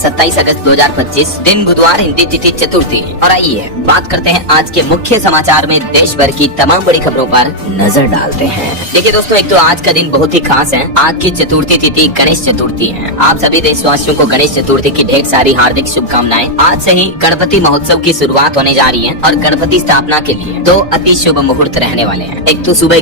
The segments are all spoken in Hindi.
27 अगस्त 2025, दिन बुधवार, हिंदी तिथि चतुर्थी। और आइए बात करते हैं आज के मुख्य समाचार में देश भर की तमाम बड़ी खबरों पर नजर डालते हैं। देखिए दोस्तों, एक तो आज का दिन बहुत ही खास है। आज की चतुर्थी तिथि गणेश चतुर्थी है। आप सभी देशवासियों को गणेश चतुर्थी की ढेर सारी हार्दिक शुभकामनाएं। आज से ही गणपति महोत्सव की शुरुआत होने जा रही है और गणपति स्थापना के लिए 2 अति शुभ मुहूर्त रहने वाले हैं। एक तो सुबह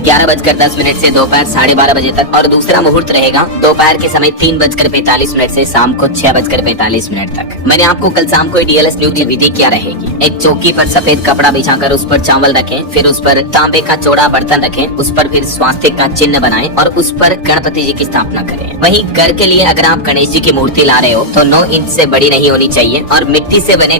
11:10 से दोपहर 12:30 बजे तक, और दूसरा मुहूर्त रहेगा दोपहर के समय 3:45 से शाम को 6:45 तक। मैंने आपको कल शाम को डीएलएस न्यूज की विधि क्या रहेगी। एक चौकी पर सफेद कपड़ा बिछाकर उस पर चावल रखें, फिर उस पर तांबे का चौड़ा बर्तन रखें, उस पर फिर स्वास्तिक का चिन्ह बनाएं और उस पर गणपति जी की स्थापना करें। वहीं घर के लिए अगर आप गणेश जी की मूर्ति ला रहे हो तो 9 इंच से बड़ी नहीं होनी चाहिए और मिट्टी से बने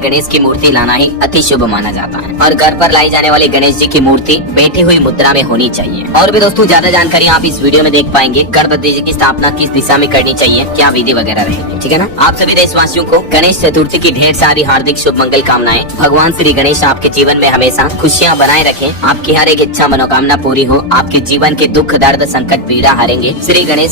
गणेश की मूर्ति लाना ही अति शुभ माना जाता है। और घर पर लाई जाने वाली गणेश जी की मूर्ति बैठी हुई मुद्रा में होनी चाहिए। और भी दोस्तों, ज्यादा जानकारी आप इस वीडियो में देख पाएंगे। गणपति जी की स्थापना किस दिशा में करनी चाहिए, क्या विधि वगैरह रहेगी, ठीक है ना। आप सभी देशवासियों को गणेश चतुर्थी की ढेर सारी हार्दिक शुभ मंगल कामनाएं। भगवान श्री गणेश आपके जीवन में हमेशा खुशियां बनाए रखें, आपकी हर एक इच्छा मनोकामना पूरी हो, आपके जीवन के दुख दर्द संकट पीड़ा हारेंगे। श्री गणेश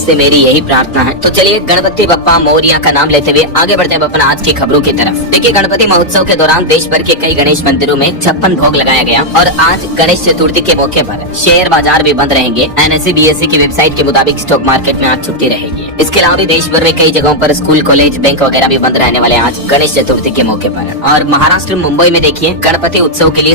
से मेरी यही प्रार्थना है। तो चलिए गणपति बप्पा मोरिया का नाम लेते हुए आगे बढ़ते हैं अपना आज की खबरों की तरफ। देखिए, गणपति महोत्सव के दौरान देश भर के कई गणेश मंदिरों में 56 भोग लगाया गया और आज गणेश चतुर्थी के मौके पर शेयर बाजार भी बंद रहेंगे। एनएसई बीएसई की वेबसाइट के मुताबिक स्टॉक मार्केट में आज छुट्टी रहेगी। इसके अलावा भी देश भर में कई जगहों पर स्कूल, कॉलेज, बैंक वगैरह भी बंद रहने वाले आज गणेश चतुर्थी के मौके पर। और महाराष्ट्र मुंबई में देखिए, गणपति उत्सव के लिए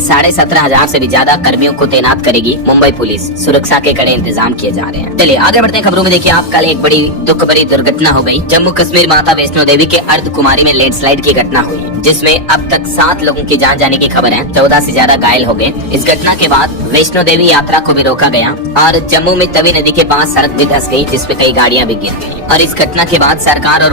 17,500 से भी ज्यादा कर्मियों को तैनात करेगी मुंबई पुलिस। सुरक्षा के कड़े इंतजाम किए जा रहे हैं। चलिए आगे बढ़ते हैं खबरों में। देखिए, आप कल एक बड़ी दुख भरी दुर्घटना हो गई। जम्मू कश्मीर माता वैष्णो देवी के अर्धकुमारी में लैंडस्लाइड की घटना हुई, जिसमें अब तक 7 लोगों की जान जाने की खबर है। 14 से ज्यादा घायल हो गए। इस घटना के बाद वैष्णो देवी यात्रा को भी रोका गया और जम्मू में तवी नदी के पास सड़क भी धंस गई, जिसमें कई गाड़ियां भी गिर गई। और इस घटना के बाद सरकार और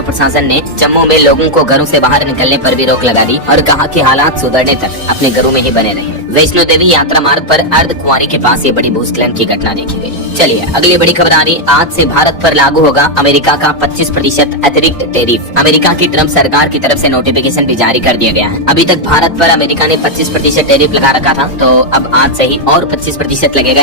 प्रशासन ने जम्मू में लोगों को घरों से बाहर निकलने पर भी रोक लगा दी और कहा कि हालात सुधरने तक अपने घरों में ही बने रहें। वैष्णो देवी यात्रा मार्ग पर अर्धकुंवारी के पास ये बड़ी भूस्खलन की घटना देखी गई। चलिए अगली बड़ी खबर आ रही। आज से भारत पर लागू होगा अमेरिका का 25% अतिरिक्त टैरिफ। अमेरिका की ट्रम्प सरकार की तरफ से नोटिफिकेशन भी जारी कर दिया गया है। अभी तक भारत पर अमेरिका ने 25% टैरिफ लगा रखा था, तो अब आज से ही और 25% लगेगा,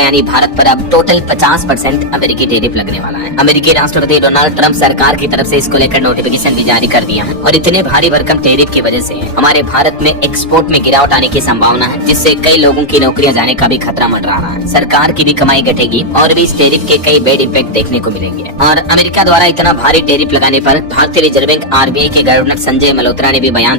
यानी भारत पर अब टोटल 50% अमेरिकी टैरिफ लगने वाला है। अमेरिकी राष्ट्रपति डोनाल्ड ट्रम्प सरकार की तरफ से इसको लेकर नोटिफिकेशन भी जारी कर दिया है। और इतने भारी भरकम टैरिफ की वजह से हमारे भारत में एक्सपोर्ट में गिरावट आने की संभावना है, जिससे कई लोगों की नौकरियां जाने का भी खतरा मंडरा रहा है। सरकार की भी कमाई घटेगी और भी इस टैरिफ के कई बैड इम्पैक्ट देखने को मिलेंगे। और अमेरिका द्वारा इतना भारी टैरिफ लगाने पर भारतीय रिजर्व बैंक आरबीआई के गवर्नर संजय मल्होत्रा ने भी बयान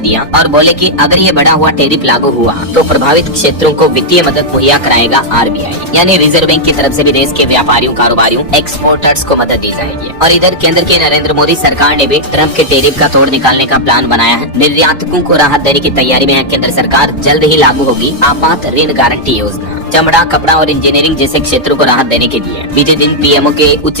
दिया और बोले कि अगर ये बढ़ा हुआ टैरिफ लागू हुआ तो प्रभावित क्षेत्रों को वित्तीय मदद मुहैया कराएगा आरबीआई, यानी रिजर्व बैंक की तरफ से भी देश के व्यापारियों, कारोबारियों, एक्सपोर्टर्स को मदद दी जाएगी। और इधर केंद्र के नरेंद्र मोदी सरकार ने भी ट्रम्प के टैरिफ का तोड़ निकालने का प्लान बनाया है। निर्यातकों को राहत देने की तैयारी में है केंद्र सरकार। जल्द ही लागू होगी आपात ऋण गारंटी योजना। चमड़ा, कपड़ा और इंजीनियरिंग जैसे क्षेत्रों को राहत देने के लिए बीते दिन पीएमओ के उच्च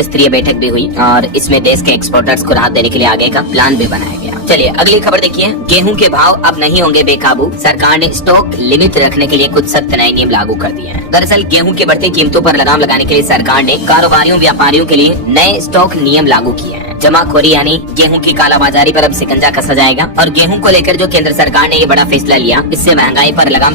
स्तरीय बैठक भी हुई और इसमें देश के एक्सपोर्टर्स को राहत देने के लिए आगे का प्लान भी बनाया गया। चलिए अगली खबर देखिए। गेहूं के भाव अब नहीं होंगे बेकाबू। सरकार ने स्टॉक लिमिट रखने के लिए कुछ सख्त नए नियम लागू कर दिए हैं। दरअसल गेहूं की बढ़ती कीमतों पर लगाम लगाने के लिए सरकार ने कारोबारियों, व्यापारियों के लिए नए स्टॉक नियम लागू किए हैं। जमाखोरी यानी गेहूं की कालाबाजारी पर अब शिकंजा कसा जाएगा। और गेहूं को लेकर जो केंद्र सरकार ने ये बड़ा फैसला लिया, इससे महंगाई पर लगाम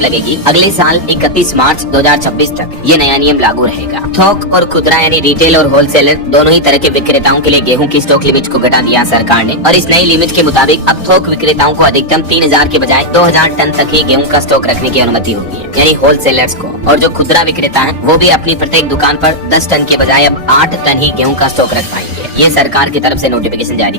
लगेगी। अगले साल 31 मार्च 2026 तक ये नया नियम लागू रहेगा। थोक और खुदरा यानी रिटेल और होलसेलर दोनों ही तरह के विक्रेताओं के लिए गेहूं की स्टॉक लिमिट को घटा दिया सरकार ने। और इस नई लिमिट के मुताबिक अब थोक विक्रेताओं को अधिकतम 3000 के बजाय 2000 टन तक ही गेहूं का स्टॉक रखने की अनुमति होगी, यानी होलसेलर्स को। और जो खुदरा विक्रेता है वो भी अपनी प्रत्येक दुकान पर 10 टन के बजाय अब 8 टन ही गेहूं का स्टॉक रख पाएंगे। ये सरकार की तरफ से नोटिफिकेशन जारी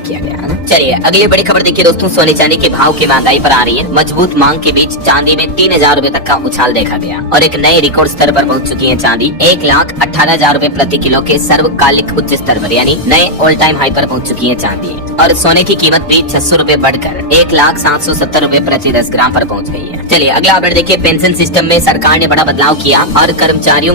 किया गया है। चलिए अगली बड़ी खबर देखिए दोस्तों। सोने चांदी के भाव की महंगाई पर आ रही है। मजबूत मांग के बीच चांदी में 3000 रूपए तक का उछाल देखा गया और एक नए रिकॉर्ड स्तर पर पहुंच चुकी है चांदी। 1,18,000 रूपए प्रति किलो के सर्वकालिक उच्च स्तर पर, यानी नए ऑल टाइम हाई पर पहुंच चुकी है चांदी। और सोने की कीमत भी 600 रूपए बढ़कर 1,770 रूपए प्रति 10 ग्राम पर पहुंच गई है। चलिए अगला अपडेट देखिए। पेंशन सिस्टम में सरकार ने बड़ा बदलाव किया और कर्मचारियों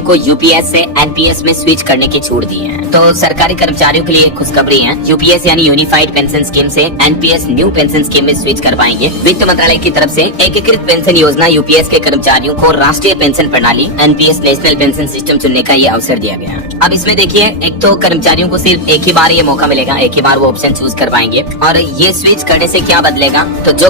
को यूपीएस से एनपीएस में स्विच करने की छूट दी है। तो सरकारी कर्मचारियों के लिए खुशखबरी है। यूपीएस यानी यूनिफाइड पेंशन स्कीम से एनपीएस न्यू पेंशन स्कीम में स्विच कर पाएंगे। वित्त मंत्रालय की तरफ से एकीकृत पेंशन योजना यूपीएस के कर्मचारियों को राष्ट्रीय पेंशन प्रणाली एनपीएस नेशनल पेंशन सिस्टम चुनने का ये अवसर दिया गया। अब इसमें देखिए, एक तो कर्मचारियों को सिर्फ एक ही बार ये मौका मिलेगा, एक ही बार वो ऑप्शन चूज कर पाएंगे। और ये स्विच करने से क्या बदलेगा, तो जो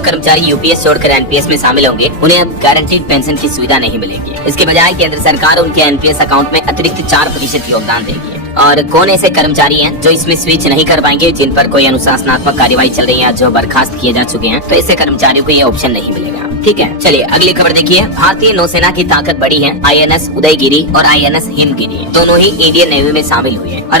कर्मचारी यूपीएस छोड़कर एनपीएस में शामिल होंगे उन्हें अब गारंटीड पेंशन की सुविधा नहीं मिलेगी। इसके बजाय केंद्र सरकार उनके एनपीएस अकाउंट में अतिरिक्त 4% योगदान देगी। और कौन ऐसे कर्मचारी हैं जो इसमें स्विच नहीं कर पाएंगे, जिन पर कोई अनुशासनात्मक कार्यवाही चल रही है, जो बर्खास्त किए जा चुके हैं, तो ऐसे कर्मचारियों को ये ऑप्शन नहीं मिलेगा। ठीक है, चलिए अगली खबर देखिए। भारतीय नौसेना की ताकत बढ़ी है। INS उदयगिरी और INS हिमगिरी दोनों ही इंडियन नेवी में शामिल हुए हैं। और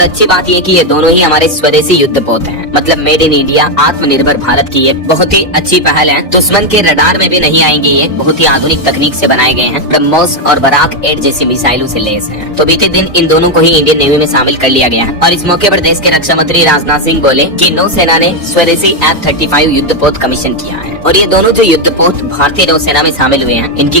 अच्छी बात यह कि ये दोनों ही हमारे स्वदेशी युद्धपोत हैं, मतलब मेड इन इंडिया, आत्मनिर्भर भारत की ये बहुत ही अच्छी पहल है। दुश्मन के रडार में भी नहीं आएंगे, ये बहुत ही आधुनिक तकनीक से बनाए गए हैं। ब्रह्मोस और बराक 8 जैसी मिसाइलों से लैस हैं। तो बीते दिन इन दोनों को ही इंडियन नेवी में शामिल कर लिया गया है। और इस मौके पर देश के रक्षा मंत्री राजनाथ सिंह बोले कि नौसेना ने स्वदेशी F-35 युद्धपोत कमीशन किया है। और ये दोनों जो युद्धपोत भारतीय नौसेना में शामिल हुए हैं, इनकी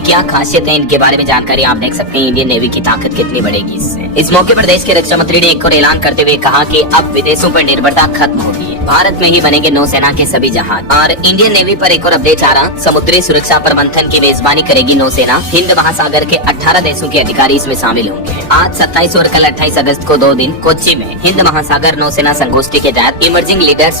क्या खासियत है, इनके बारे में जानकारी आप देख सकते हैं। इंडियन नेवी की ताकत कितनी बढ़ेगी इससे। इस मौके पर देश के रक्षा मंत्री ने एक और ऐलान करते हुए कहा कि अब विदेशों पर निर्भरता खत्म होगी, भारत में ही बनेंगे नौसेना के सभी जहाज। और इंडियन नेवी पर एक और अपडेट आ रहा, समुद्री सुरक्षा प्रबंधन की मेजबानी करेगी नौसेना। हिंद महासागर के 18 देशों के अधिकारी इसमें शामिल होंगे। आज 27 और कल 28 अगस्त को 2 दिन कोच्चि में हिंद महासागर नौसेना संगोष्ठी के तहत इमर्जिंग लीडर्स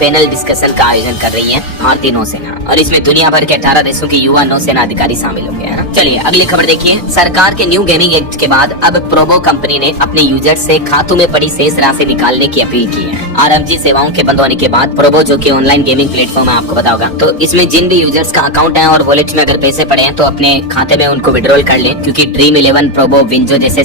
पैनल डिस्कशन का आयोजन कर रही है भारतीय नौसेना। और इसमें दुनिया भर के 18 देशों के युवा नौसेना अधिकारी शामिल होंगे, है ना। चलिए अगली खबर देखिए। सरकार के न्यू गेमिंग एक्ट के बाद अब प्रोबो कंपनी ने अपने यूजर्स से खातों में पड़ी शेष राशि निकालने की अपील की है। RMG सेवाओं के बंद होने के बाद प्रोबो, जो कि ऑनलाइन गेमिंग प्लेटफॉर्म है, आपको पता होगा, तो इसमें जिन भी यूजर्स का अकाउंट है और वॉलेट में अगर पैसे पड़े हैं तो अपने खाते में उनको विड्रॉल कर लें, क्योंकि ड्रीम 11, प्रोबो, विंजो जैसे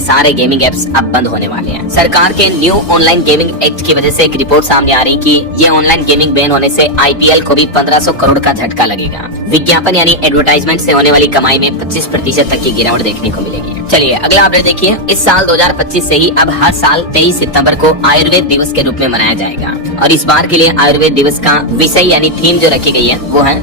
सारे गेमिंग एप्स अब बंद होने वाले हैं। सरकार के न्यू ऑनलाइन गेमिंग एक्ट की वजह से एक रिपोर्ट सामने आ रही कि ये ऑनलाइन गेमिंग बैन होने से IPL को भी 1500 करोड़ का झटका लगेगा। विज्ञापन यानी एडवर्टाइजमेंट से होने वाली कमाई में 25% तक की गिरावट देखने को मिलेगी। चलिए अगला अपडेट देखिए। इस साल 2025 से ही अब हर साल 23 सितंबर को आयुर्वेद दिवस के रूप में मनाया जाएगा। और इस बार के लिए आयुर्वेद दिवस का विषय यानी थीम जो रखी गई है वो है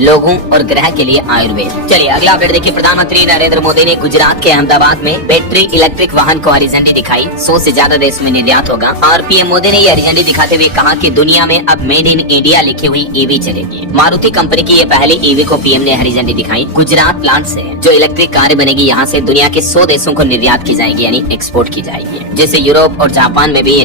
लोगों और ग्रह के लिए आयुर्वेद। चलिए अगला अपडेट देखिए। प्रधानमंत्री नरेंद्र मोदी ने गुजरात के अहमदाबाद में बैटरी इलेक्ट्रिक वाहन को हरी झंडी दिखाई। 100 से ज्यादा देश में निर्यात होगा। और PM मोदी ने ये हरी झंडी दिखाते हुए कहा कि दुनिया में अब मेड इन इंडिया लिखी हुई EV चलेगी। मारुति कंपनी की ये पहली EV को PM ने हरी झंडी दिखाई। गुजरात प्लांट से जो इलेक्ट्रिक कार बनेगी, यहाँ से दुनिया के 100 देशों को निर्यात की जाएगी, यानी एक्सपोर्ट की जाएगी। जैसे यूरोप और जापान में भी ये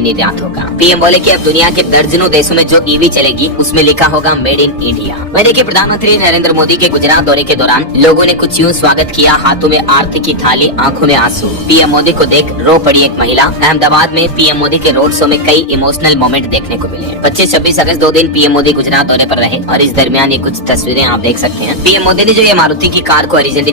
निर्यात होगा। PM बोले कि अब दुनिया के दर्जनों देशों में जो EV चलेगी उसमें लिखा होगा मेड इन इंडिया। वह देखिए, प्रधानमंत्री नरेंद्र मोदी के गुजरात दौरे के दौरान लोगों ने कुछ यूँ स्वागत किया, हाथों में आरती की थाली, आंखों में आंसू। PM मोदी को देख रो पड़ी एक महिला। अहमदाबाद में PM मोदी के रोड शो में कई इमोशनल मोमेंट देखने को मिले। 25-26 अगस्त 2 दिन PM मोदी गुजरात दौरे पर रहे और इस दरमियान ये कुछ तस्वीरें आप देख सकते हैं। PM मोदी ने जो ये मारुति की कार को हरी झंडी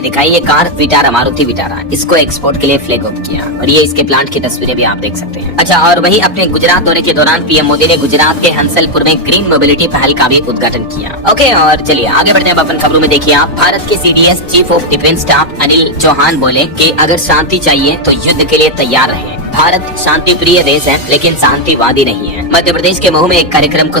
दिखाई, ये कार विटारा, मारुति विटारा, इसको एक्सपोर्ट के लिए फ्लैग ऑफ किया और ये इसके प्लांट की तस्वीरें भी आप देख सकते हैं। अच्छा, और वहीं अपने गुजरात दौरे के दौरान PM मोदी ने गुजरात के हंसलपुर में ग्रीन मोबिलिटी पहल का भी उद्घाटन किया। ओके, और चलिए आगे बढ़ते हैं अपन खबरों में। देखिए आप, भारत के CDS chief of defence staff Anil Chauhan बोले कि अगर शांति चाहिए तो युद्ध के लिए तैयार रहे। भारत शांति प्रिय देश है लेकिन शांतिवादी नहीं है। मध्य प्रदेश के महू में एक कार्यक्रम को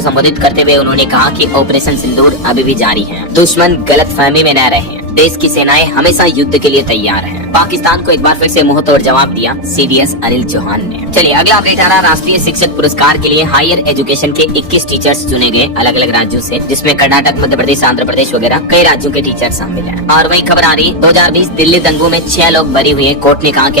संबोधित करते हुए उन्होंने कहा कि ऑपरेशन सिंदूर अभी भी जारी है। दुश्मन गलतफहमी में न रहे। देश की सेनाएं हमेशा युद्ध के लिए तैयार हैं। पाकिस्तान को एक बार फिर से मुंह तोड़ जवाब दिया CDS अनिल चौहान ने। चलिए अगला अपडेट आ रहा, राष्ट्रीय शिक्षक पुरस्कार के लिए हायर एजुकेशन के 21 टीचर्स चुने गए अलग अलग राज्यों से, जिसमें कर्नाटक, मध्य प्रदेश, आंध्र प्रदेश वगैरह कई राज्यों के टीचर शामिल हैं। और वही खबर आ रही, 2020 दिल्ली दंगों में 6 लोग बरी हुए। कोर्ट ने कहा कि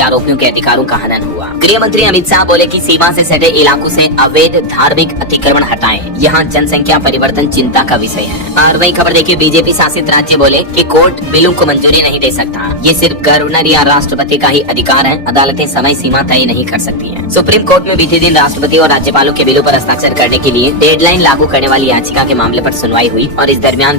आरोपियों के अधिकारों का हनन हुआ। गृह मंत्री अमित शाह बोले कि सीमा से सटे इलाकों से अवैध धार्मिक अतिक्रमण हटाएं। यहाँ जनसंख्या परिवर्तन चिंता का विषय है। और वही खबर देखिए, बीजेपी शासित राज्य बोले कि कोर्ट बिलों को मंजूरी नहीं दे सकता, ये सिर्फ गवर्नर या राष्ट्रपति का ही अधिकार है। अदालतें समय सीमा तय नहीं कर सकती हैं। सुप्रीम कोर्ट में बीते दिन राष्ट्रपति और राज्यपालों के बिलों पर हस्ताक्षर करने के लिए डेडलाइन लागू करने वाली याचिका के मामले पर सुनवाई हुई और इस दरमियान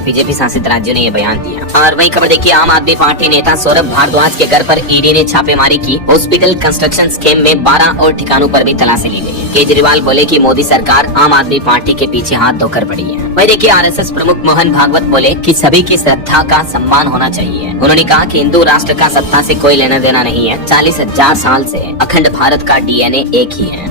बीजेपी शासित राज्यों ने ये बयान दिया। और वही खबर देखिए, आम आदमी पार्टी नेता सौरभ भारद्वाज के घर पर ED ने छापेमारी की। हॉस्पिटल कंस्ट्रक्शन स्कीम में 12 और ठिकानों पर भी तलाशी ली गई। केजरीवाल बोले कि मोदी सरकार आम आदमी पार्टी के पीछे हाथ धोकर पड़ी है। वही देखिए, RSS प्रमुख मोहन भागवत बोले कि सभी की श्रद्धा का सम्मान होना चाहिए। उन्होंने कहा कि हिंदू राष्ट्र का सत्ता से कोई लेना देना नहीं है। 40,000 साल से अखंड भारत का DNA एक ही है।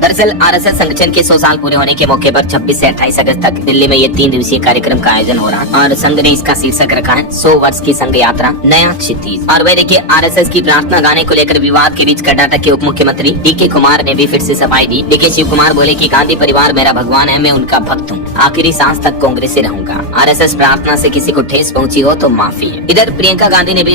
दरअसल RSS संगठन के 100 साल पूरे होने के मौके पर 26 से 28 अगस्त तक दिल्ली में ये 3 दिवसीय कार्यक्रम का आयोजन हो रहा और संघ ने इसका शीर्षक रखा है 100 वर्ष की संघ यात्रा, नया क्षितिज। और वह देखिए, RSS की प्रार्थना गाने को लेकर विवाद के बीच कर्नाटक के उप मुख्यमंत्री DK कुमार ने भी फिर से सफाई दी। DK शिव कुमार बोले कि गांधी परिवार मेरा भगवान है, मैं उनका भक्त हूँ, आखिरी सांस तक कांग्रेसी रहूंगा। RSS प्रार्थना से किसी को ठेस पहुंची हो तो माफी है। इधर प्रियंका गांधी ने भी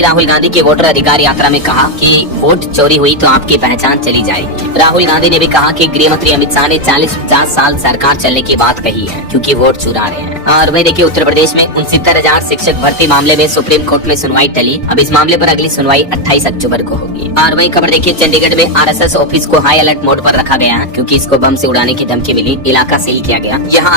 राहुल गांधी की वोटर अधिकार यात्रा में में कहा कि वोट चोरी हुई तो आपकी पहचान चली जाएगी। राहुल गांधी ने भी कहा कि गृह मंत्री अमित शाह ने 40-50 साल सरकार चलने की बात कही है क्योंकि वोट चुरा रहे हैं। और वही देखिए उत्तर प्रदेश में 69,000 शिक्षक भर्ती मामले में सुप्रीम कोर्ट में सुनवाई टली। अब इस मामले पर अगली सुनवाई 28 अक्टूबर को होगी। और वही खबर देखिए चंडीगढ़ में RSS ऑफिस को हाई अलर्ट मोड पर रखा गया है क्योंकि इसको बम से उड़ाने की धमकी मिली। इलाका सील किया गया। यहाँ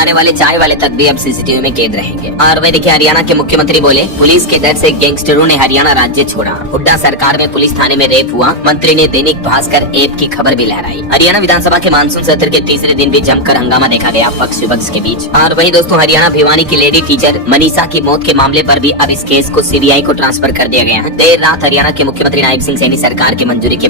आने वाले चाय वाले तक भी अब CCTV में कैद रहेंगे। और वही देखिए हरियाणा के मुख्यमंत्री बोले पुलिस के डर से गैंगस्टरों ने हरियाणा राज्य छोड़ा। हुड्डा सरकार में पुलिस थाने में रेप हुआ। मंत्री ने दैनिक भास्कर ऐप की खबर भी लहराई। हरियाणा विधानसभा के मानसून सत्र के तीसरे दिन भी जमकर हंगामा देखा गया पक्ष विपक्ष के बीच। और वही दोस्तों हरियाणा भिवानी की लेडी टीचर मनीषा की मौत के मामले पर भी अब इस केस को CBI को ट्रांसफर कर दिया गया है। देर रात हरियाणा के मुख्यमंत्री नायब सिंह सैनी सरकार की मंजूरी के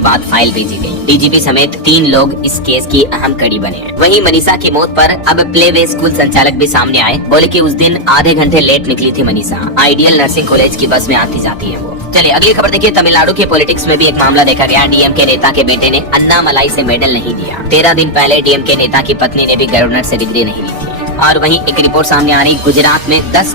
बाद फाइल भेजी गई। DGP समेत 3 लोग इस केस की अहम कड़ी बने हैं। वहीं मनीषा की मौत पर अब प्ले वे स्कूल संचालक भी सामने आए। बोले कि उस दिन आधे घंटे लेट निकली थी मनीषा। आइडियल नर्सिंग कॉलेज की बस में आती जाती है वो। चलिए अगली खबर देखिए तमिलनाडु के पॉलिटिक्स में भी एक मामला देखा गया। DMK नेता के बेटे ने अन्नामलाई से मेडल नहीं दिया। 13 दिन पहले DMK नेता की पत्नी ने भी गवर्नर से डिग्री नहीं ली थी। और वहीं एक रिपोर्ट सामने आ रही गुजरात में 10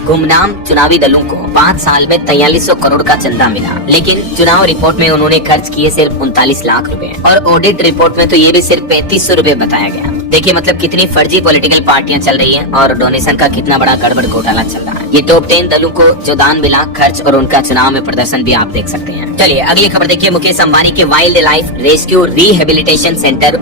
गुमनाम चुनावी दलों को 5 साल में 4300 करोड़ का चंदा मिला। लेकिन चुनाव रिपोर्ट में उन्होंने खर्च किए सिर्फ 39 लाख रुपए और ऑडिट रिपोर्ट में तो ये भी सिर्फ 3500 रुपए बताया गया। देखिए मतलब कितनी फर्जी पॉलिटिकल पार्टियां चल रही हैं और डोनेशन का कितना बड़ा गड़बड़ घोटाला चल रहा है। ये टॉप 10 दलों को जो दान मिला, खर्च और उनका चुनाव में प्रदर्शन भी आप देख सकते हैं। चलिए अगली खबर देखिए मुकेश अंबानी के wild life rescue rehabilitation centre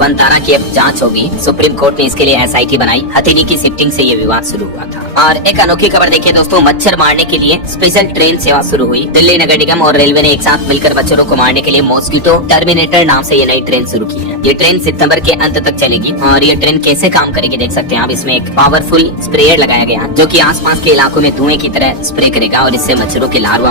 Vantara की अब जांच होगी। सुप्रीम कोर्ट ने इसके लिए SIT बनाई। हथेली की शिफ्टिंग से ये विवाद शुरू हुआ था। और एक अनोखी खबर देखिए दोस्तों मच्छर मारने के लिए स्पेशल ट्रेन सेवा शुरू हुई। दिल्ली नगर निगम और रेलवे ने एक साथ मिलकर मच्छरों को मारने के लिए मॉस्किटो टर्मिनेटर नाम से ये नई ट्रेन शुरू की है। ये ट्रेन सितंबर के अंत तक चलेगी। और ये ट्रेन कैसे काम करेगी देख सकते हैं आप। इसमें एक पावरफुल स्प्रेयर लगाया गया जो कि आसपास के इलाकों में धुएं की तरह स्प्रे करेगा और इससे मच्छरों के लार्वा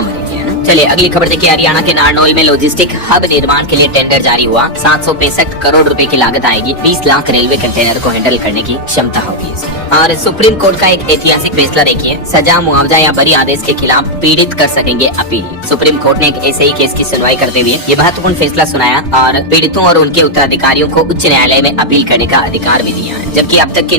मरेंगे। चलिए अगली खबर देखिए हरियाणा के नारनौल में लॉजिस्टिक हब निर्माण के लिए टेंडर जारी हुआ। 765 करोड़ रुपए की लागत आएगी। 20 लाख रेलवे कंटेनर को हैंडल करने की क्षमता होगी इसकी। और सुप्रीम कोर्ट का एक ऐतिहासिक फैसला देखिए। सजा, मुआवजा या बरी आदेश के खिलाफ पीड़ित कर सकेंगे अपील। सुप्रीम कोर्ट ने एक ऐसे ही केस की सुनवाई करते हुए ये महत्वपूर्ण फैसला सुनाया और पीड़ितों और उनके उत्तराधिकारियों को उच्च न्यायालय में अपील करने का अधिकार भी दिया है। जबकि अब तक के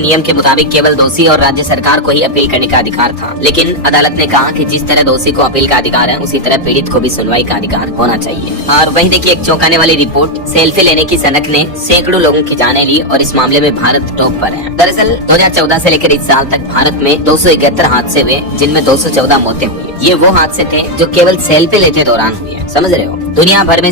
नियम के मुताबिक केवल दोषी और राज्य सरकार को ही अपील करने का अधिकार था। लेकिन अदालत ने कहा कि जिस तरह दोषी को अपील का अधिकार है उसी तरह पीड़ित को भी सुनवाई का अधिकार होना चाहिए। और वहीं देखिए एक चौंकाने वाली रिपोर्ट, सेल्फी लेने की सनक ने सैकड़ों लोगों की जानें ली और इस मामले में भारत टॉप पर है। दरअसल 2014 से लेकर इस साल तक भारत में 271 हादसे हुए जिनमें 214 मौतें हुई। ये वो हादसे थे जो केवल सेल्फी लेते दौरान हुए। समझ रहे हो, दुनिया भर में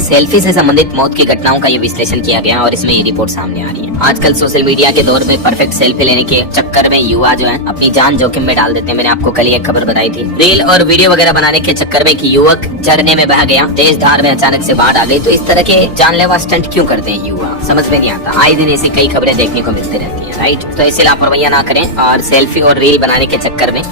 सेल्फी से संबंधित मौत की घटनाओं का ये विश्लेषण किया गया और इसमें ये रिपोर्ट सामने आ रही है। आजकल सोशल मीडिया के दौर में परफेक्ट सेल्फी लेने के चक्कर में युवा जो है अपनी जान जोखिम में डाल देते हैं। मैंने आपको कल एक खबर बताई थी, रील और वीडियो वगैरह बनाने के चक्कर में कि युवक झरने में बह गया, तेज धार में अचानक से बाढ़ आ गई। तो इस तरह के जानलेवा स्टंट क्यों करते हैं युवा, समझ में नहीं आता। आए दिन ऐसी कई खबरें देखने को मिलती रहती है, राइट। तो ऐसे लापरवाहियां ना करें और सेल्फी और रील बनाने के चक्कर में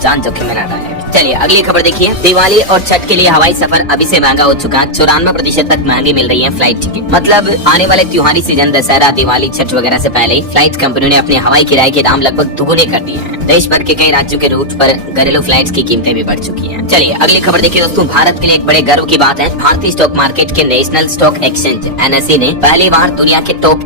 जान जोखिम में न डालें। चलिए अगली खबर देखिए। दिवाली और छठ के लिए हवाई सफर अभी से महंगा हो चुका है। 94% तक महंगी मिल रही है फ्लाइट टिकट। मतलब आने वाले त्योहारी सीजन दशहरा, दिवाली, छठ वगैरह से पहले ही फ्लाइट कंपनियों ने अपने हवाई किराए के दाम लगभग दुगुने कर दिए हैं। देश भर के कई राज्यों के रूट पर घरेलू फ्लाइट्स की कीमतें भी बढ़ चुकी हैं। चलिए अगली खबर देखिए दोस्तों। भारत के लिए एक बड़े गर्व की बात है। भारतीय स्टॉक मार्केट के नेशनल स्टॉक एक्सचेंज NSE ने पहली बार दुनिया के टॉप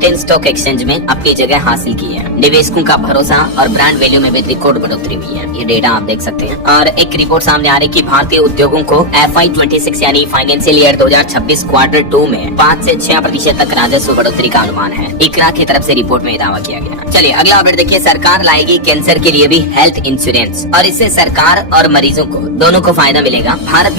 10 स्टॉक एक्सचेंज में अपनी जगह हासिल की है। निवेशकों का भरोसा और ब्रांड वैल्यू में भी रिकॉर्ड बढ़ोतरी हुई है। ये डेटा आप देख सकते हैं। और एक रिपोर्ट सामने आ रही कि भारतीय उद्योगों को FY26 यानी फाइनेंशियल ईयर 2026 क्वार्टर 2 में 5 से 6% तक राजस्व बढ़ोतरी का अनुमान है। इकरा की तरफ से रिपोर्ट में दावा किया गया। चलिए अगला अपडेट देखिए। सरकार लाएगी कैंसर के लिए भी हेल्थ इंश्योरेंस और इससे सरकार और मरीजों को दोनों को फायदा मिलेगा। भारत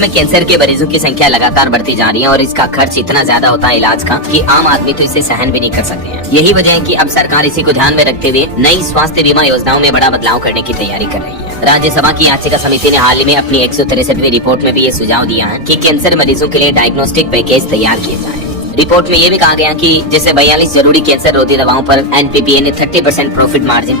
में कैंसर के मरीजों की संख्या लगातार बढ़ती जा रही है और इसका खर्च इतना ज्यादा होता है इलाज का कि आम आदमी तो इसे सहन भी नहीं कर सकते हैं। यही वजह है कि अब सरकार इसी को ध्यान में रखते हुए नई स्वास्थ्य बीमा योजनाओं में बड़ा बदलाव करने की तैयारी कर रही है। राज्यसभा की याचिका समिति ने हाल ही में अपनी 163वीं रिपोर्ट में भी ये सुझाव दिया है कि कैंसर मरीजों के लिए डायग्नोस्टिक पैकेज तैयार किए जाए। रिपोर्ट में ये भी कहा गया कि जैसे 42 जरूरी कैंसर रोधी दवाओं पर NPPA ने 30% प्रॉफिट मार्जिन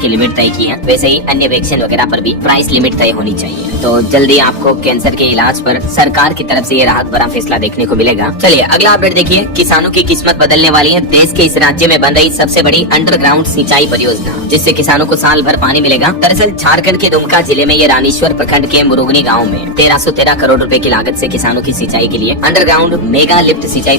की लिमिट तय की है, वैसे ही अन्य वैक्सीन वगैरह पर भी प्राइस लिमिट तय होनी चाहिए। तो जल्दी आपको कैंसर के इलाज पर सरकार की तरफ से ये राहत भरा फैसला देखने को मिलेगा। चलिए अगला अपडेट देखिए। किसानों की किस्मत बदलने वाली है। देश के इस राज्य में बन रही सबसे बड़ी अंडरग्राउंड सिंचाई परियोजना, जिससे किसानों को साल भर पानी मिलेगा। दरअसल झारखंड के दुमका जिले में ये रानीश्वर प्रखंड के मुरुगनी गाँव में 1313 करोड़ रुपए की लागत से किसानों की सिंचाई के लिए अंडरग्राउंड मेगा लिफ्ट सिंचाई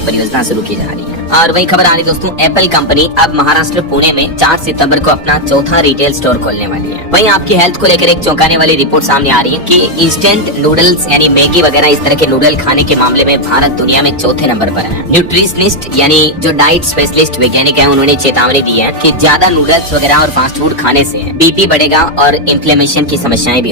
परियोजना शुरू की जा रही है। और वही खबर आ रही दोस्तों, एप्पल कंपनी अब महाराष्ट्र पुणे में 4 सितंबर को अपना चौथा रिटेल स्टोर खोलने वाली है। वहीं आपकी हेल्थ को लेकर एक चौंकाने वाली रिपोर्ट सामने आ रही है कि इंस्टेंट नूडल्स यानी मैगी वगैरह इस तरह के नूडल खाने के मामले में भारत दुनिया में चौथे नंबर पर है। न्यूट्रिशनिस्ट यानी जो डाइट स्पेशलिस्ट वैज्ञानिक है, उन्होंने चेतावनी दी है कि ज्यादा नूडल्स वगैरह और फास्ट फूड खाने से बीपी बढ़ेगा और इन्फ्लेमेशन की समस्याएं भी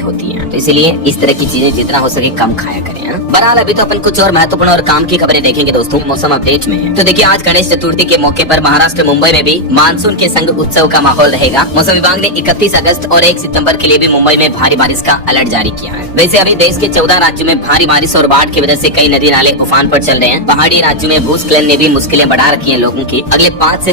होती हैं। तो इसलिए इस तरह की चीजें जितना हो सके कम खाया करें। बहरहाल अभी तो अपन कुछ और महत्वपूर्ण और काम की खबरें देखेंगे दोस्तों मौसम अपडेट में। तो देखिए, आज गणेश चतुर्थी के मौके पर महाराष्ट्र मुंबई में भी मानसून के संग उत्सव का माहौल रहेगा। मौसम विभाग ने 31 अगस्त और 1 सितंबर के लिए भी मुंबई में भारी बारिश का अलर्ट जारी किया है। वैसे अभी देश के 14 राज्यों में भारी बारिश और बाढ़ की वजह से कई नदी नाले उफान पर चल रहे हैं। पहाड़ी राज्यों में भूस्खलन ने भी मुश्किलें बढ़ा रखी है लोगों की। अगले 5 से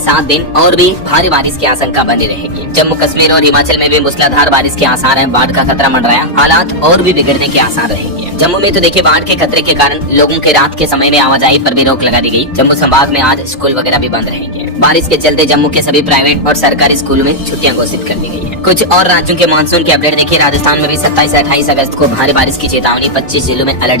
7 दिन और भी भारी बारिश की आशंका बनी रहेगी। जम्मू कश्मीर और हिमाचल में भी मूसलाधार बारिश के आसार हैं। बाढ़ का खतरा मंडराया, हालात और भी बिगड़ने के आसार रहेंगे। जम्मू में तो देखिए, बाढ़ के खतरे के कारण लोगों के रात के समय में आवाजाही पर भी रोक लगा दी गई। जम्मू संभाग में आज स्कूल वगैरह भी बंद रहेंगे। बारिश के चलते जम्मू के सभी प्राइवेट और सरकारी स्कूलों में छुट्टियां घोषित कर दी गई है। कुछ और राज्यों के मानसून के अपडेट देखिए, राजस्थान में भी 27 से 28 अगस्त को भारी बारिश की चेतावनी, 25 जिलों में अलर्ट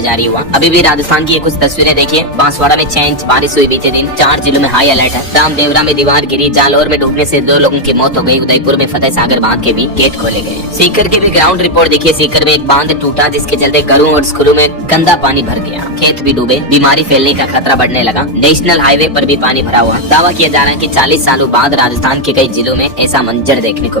जारी हुआ। अभी भी राजस्थान की ये कुछ तस्वीरें देखिए। बांसवाड़ा में 6 इंच बारिश हुई बीते दिन, 4 जिलों में हाई अलर्ट है। रामदेवरा में दीवार गिरी, जालौर में डूबने से 2 लोगों की मौत हो गई। उदयपुर में फतेह सागर बांध के भी गेट खोले गए। सीकर की भी ग्राउंड रिपोर्ट देखिए। सीकर में एक बांध टूटा, जिसके चलते घरों और स्कूलों में गंदा पानी भर गया। खेत भी डूबे, बीमारी फैलने का खतरा बढ़ने लगा। नेशनल हाईवे पर भी पानी भरा हुआ। दावा किया जा रहा है कि 40 सालों बाद राजस्थान के कई जिलों में ऐसा मंजर देखने को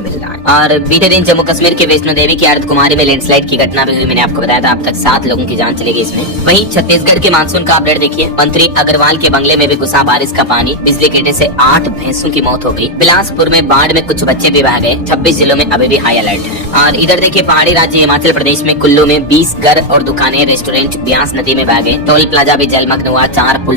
मिल रहा है। और बीते दिन जम्मू कश्मीर के वैष्णो देवी की अर्ध कुमारी में लैंडस्लाइड की घटना भी हुई। मैंने आपको बताया था, अब तक 7 लोगों की जान चली गई इसमें। वहीं छत्तीसगढ़ के मानसून का अपडेट देखिए। मंत्री अग्रवाल के बंगले में भी घुसा बारिश का पानी, बिजली गिरने से 8 भैंसों की मौत हो गई। बिलासपुर में बाढ़ में कुछ बच्चे भी बह गए। 26 जिलों में अभी भी हाई अलर्ट है। और इधर देखिए, पहाड़ी राज्य हिमाचल प्रदेश में कुल्लू में 20 घर और दुकानें, रेस्टोरेंट ब्यास नदी में बह गए। टोल प्लाजा भी जलमग्न हुआ। 4 पुल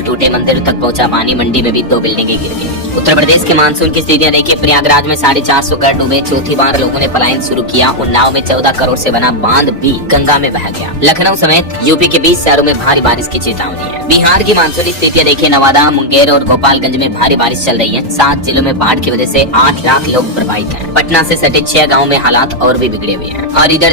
टूटे, मंदिर तक पहुंचा पानी। मंडी में भी 2 बिल्डिंगें गिर गई। उत्तर प्रदेश के मानसून की स्थितियां देखिए। प्रयागराज में 450 घर डूबे, चौथी बार लोगों ने पलायन शुरू किया। उन्नाव में 14 करोड़ से बना बांध भी गंगा में बह गया। लखनऊ समेत यूपी के 20 शहरों में भारी बारिश की चेतावनी है। बिहार की मानसूनी स्थितियां देखिए। नवादा, मुंगेर और गोपालगंज में भारी बारिश चल रही है। 7 जिलों में बाढ़ की वजह से 8 लाख लोग प्रभावित हैं। पटना से सटे 6 गाँव में हालात और भी बिगड़े हुए हैं। और इधर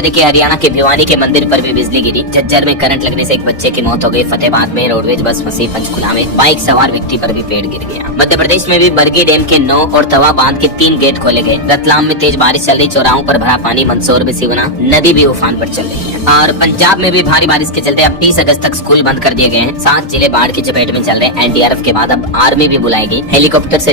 देखिए, हरियाणा के भिवानी के मंदिर पर भी बिजली गिरी। झज्जर में करंट लगने से एक बच्चे की मौत हो गई। फतेहाबाद में रोडवेज बस फंसी। पंचकुला में बाइक सवार व्यक्ति पर भी पेड़ गिर गया। मध्य प्रदेश में भी बरगी डैम के 9 और तवा बांध के 3 गेट खोले गए। रतलाम में तेज बारिश चल रही, चौराहों पर भरा पानी। मंदसौर में सिवना नदी भी उफान पर चल रही है। और पंजाब में भी भारी बारिश के चलते अब 30 अगस्त तक स्कूल बंद कर दिए गए हैं। 7 जिले बाढ़ की चपेट में चल रहे हैं। एनडीआरएफ के बाद अब आर्मी भी बुलाई गई। हेलीकॉप्टर से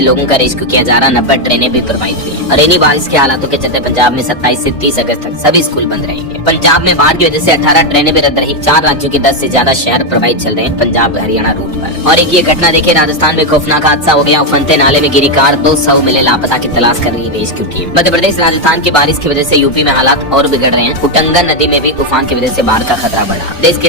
लोगों का रेस्क्यू किया जा रहा। 90 ट्रेनें भी प्रभावित हुई। और इन्हीं बारिश के हालातों के चलते पंजाब में 27 से 30 अगस्त तक सभी स्कूल बंद रहेंगे। पंजाब में बाढ़ की वजह से 18 ट्रेनें भी रद्द रही। 4 राज्यों के 10 से ज्यादा शहर प्रभावित चल रहे हैं पंजाब हरियाणा रूट पर। और एक ये घटना देखिए, राजस्थान में खौफनाक हादसा हो गया। उफनते नाले में गिरी कार, 200 मिले लापता की तलाश कर रही है रेस्क्यू टीम। मध्य प्रदेश राजस्थान की बारिश की वजह से यूपी में हालात और बिगड़ रहे हैं। उटंगा नदी में भी तूफान की वजह से बाढ़ का खतरा बढ़ा। देश की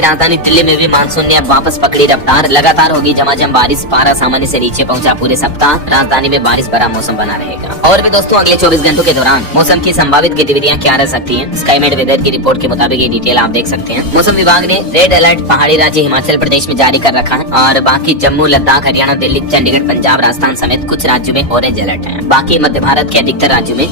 राजधानी दिल्ली में भी मानसून ने अब वापस पकड़ी रफ्तार। लगातार होगी झमाझम बारिश। पारा सामान्य से नीचे पहुंचा। पूरे सप्ताह राजधानी में बारिश भरा मौसम बना रहेगा। और भी दोस्तों, अगले 24 घंटों के दौरान मौसम की संभावित गतिविधियां क्या रह सकती हैं, स्काईमेट वेदर की रिपोर्ट के मुताबिक ये डिटेल आप देख सकते हैं। मौसम विभाग ने रेड अलर्ट पहाड़ी राज्य हिमाचल प्रदेश में जारी कर रखा है। और बाकी जम्मू, लद्दाख, हरियाणा, दिल्ली, चंडीगढ़, पंजाब, राजस्थान समेत कुछ राज्यों में ऑरेंज अलर्ट है। बाकी मध्य भारत के अधिकतर राज्यों में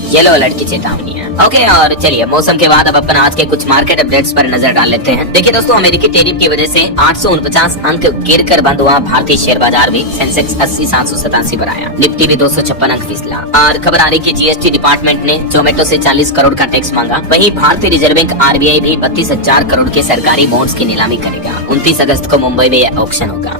येलो अलर्ट की चेतावनी है। ओके, और चलिए मौसम के बाद अब अपन आज के कुछ मार्केट अपडेट्स पर नजर डाल लेते हैं। देखिए दोस्तों, अमेरिकी टैरिफ की वजह से 849 अंक गिरकर बंद हुआ भारतीय शेयर बाजार में। सेंसेक्स 80,787 पर आया। निफ्टी भी 256 अंक फिसला। और खबर आ रही कि जीएसटी डिपार्टमेंट ने जोमेटो से 40 करोड़ का टैक्स मांगा। वहीं भारतीय रिजर्व बैंक आरबीआई भी 32,000 करोड़ के सरकारी बॉन्ड्स की नीलामी करेगा। 29 अगस्त को मुंबई में यह ऑक्शन होगा।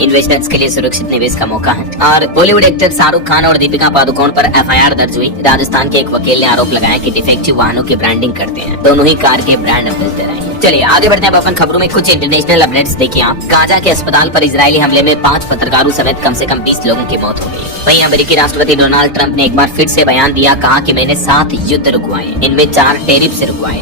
इन्वेस्टर्स के लिए सुरक्षित निवेश का मौका है। और बॉलीवुड एक्टर शाहरुख खान और दीपिका पादुकोण पर एफआईआर दर्ज हुई। राजस्थान के एक वकील ने आरोप लगाया कि डिफेक्टिव वाहनों की ब्रांडिंग करते हैं। दोनों ही कार के ब्रांड बदलते रहे। चलिए आगे बढ़ते हैं अब अपन खबरों में। कुछ इंटरनेशनल अपडेट्स देखिए आप। गाजा के अस्पताल पर इजरायली हमले में 5 पत्रकारों समेत कम से कम 20 लोगों की मौत हो गई। वहीं अमेरिकी राष्ट्रपति डोनाल्ड ट्रंप ने एक बार फिर से बयान दिया, कहा कि मैंने 7 युद्ध रुकवाए, इनमें 4 टैरिफ से रुकवाए।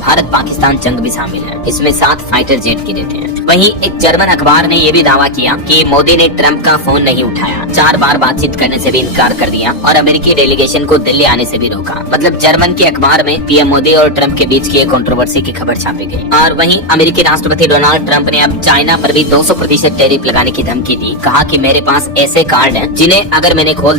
भारत पाकिस्तान जंग भी शामिल है, इसमें 7 फाइटर जेट गिरे थे। वहीं एक जर्मन अखबार ने यह भी दावा किया कि मोदी ने ट्रंप का फोन नहीं उठाया, 4 बार बातचीत करने से भी इनकार कर दिया और अमेरिकी डेलीगेशन को दिल्ली आने से भी रोका। मतलब जर्मन के अखबार में पीएम मोदी और ट्रंप के बीच की एक कंट्रोवर्सी की खबर छापी गई। और वहीं अमेरिकी राष्ट्रपति डोनाल्ड ट्रंप ने अब चाइना पर भी 200% टैरिफ लगाने की धमकी दी। कहा कि मेरे पास ऐसे कार्ड हैं जिन्हें अगर मैंने खोल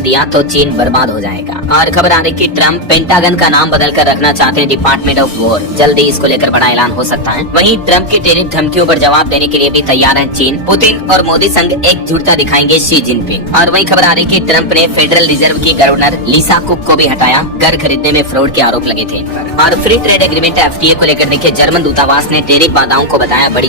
दिया तो चीन बर्बाद हो जाएगा। और खबर आ रही कि ट्रम्प पेंटागन का नाम बदलकर रखना चाहते हैं डिपार्टमेंट ऑफ वॉर। जल्दी इसको लेकर बड़ा ऐलान हो सकता है। वहीं ट्रम्प की टेरिफ धमकियों पर जवाब देने के लिए भी तैयार है चीन। पुतिन और मोदी संग एकजुटता दिखाएंगे शी जिनपिंग। और वहीं खबर आ रही कि ट्रम्प ने फेडरल रिजर्व की गवर्नर लिसा कुक को भी हटाया। घर खरीदने में फ्रॉड के आरोप लगे थे इन पर। और फ्री ट्रेड एग्रीमेंट FTA को लेकर देखिए जर्मन दूतावास ने टेरिफ बाधाओं को बताया बड़ी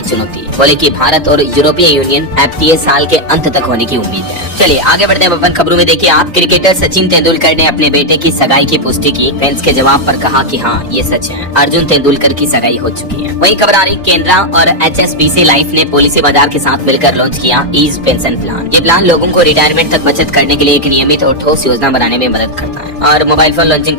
चुनौती। बोले कि भारत और यूरोपीय यूनियन FTA साल के अंत तक होने की उम्मीद है। चलिए आगे बढ़ते हैं अपन खबरों में। देखिए आप क्रिकेटर सचिन तेंदुलकर ने अपने बेटे की सगाई की पुष्टि की। फैंस के जवाब पर कहा कि हाँ ये सच है, अर्जुन तेंदुलकर की सगाई हो चुकी है। वहीं खबर आ रही केनरा और HSBC लाइफ ने पॉलिसी बाजार के साथ मिलकर लॉन्च किया ईज पेंशन प्लान। ये प्लान लोगों को रिटायरमेंट तक बचत करने के लिए एक नियमित और ठोस योजना बनाने में मदद करता है। और मोबाइल फोन लॉन्चिंग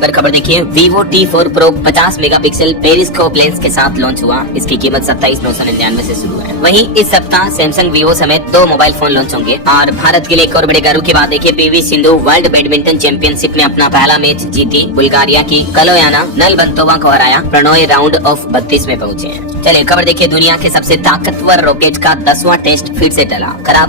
पर खबर देखिए Vivo T4 Pro 50 megapixel periscope lens के साथ लॉन्च हुआ। इसकी कीमत 27,999 से शुरू है। वहीं इस सप्ताह सैमसंग Vivo समेत 2 मोबाइल फोन लॉन्च होंगे। और भारत के लिए एक और बड़े गर्व की बात देखिए PV Sindhu world badminton championship में अपना पहला मैच जीती। बुल्गारिया की कलोयाना नलबंतोवा को हराया। प्रणोय राउंड ऑफ 32 में पहुंचे हैं। चलिए खबर देखिए दुनिया के सबसे ताकतवर रॉकेट का 10वां टेस्ट फिर से टला। खराब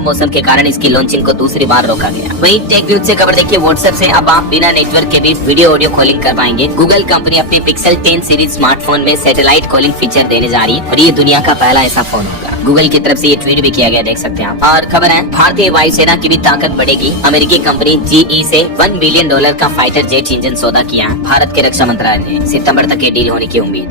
मौसम के कारण इसकी लॉन्चिंग को दूसरी बार रोका गया। वहीं टेक न्यूज से खबर देखिए व्हाट्सएप से अब आप बिना नेटवर्क के भी वीडियो ऑडियो कॉलिंग कर पाएंगे। गूगल कंपनी अपने पिक्सल 10 सीरीज स्मार्टफोन में सैटेलाइट कॉलिंग फीचर देने जा रही है और ये दुनिया का पहला ऐसा फोन होगा। गूगल की तरफ से ये ट्वीट भी किया गया, देख सकते हैं आप। और खबर है भारतीय वायुसेना की भी ताकत बढ़ेगी। अमेरिकी कंपनी GE से $1 बिलियन का फाइटर जेट इंजन सौदा किया। भारत के रक्षा मंत्रालय ने सितंबर तक ये डील होने की उम्मीद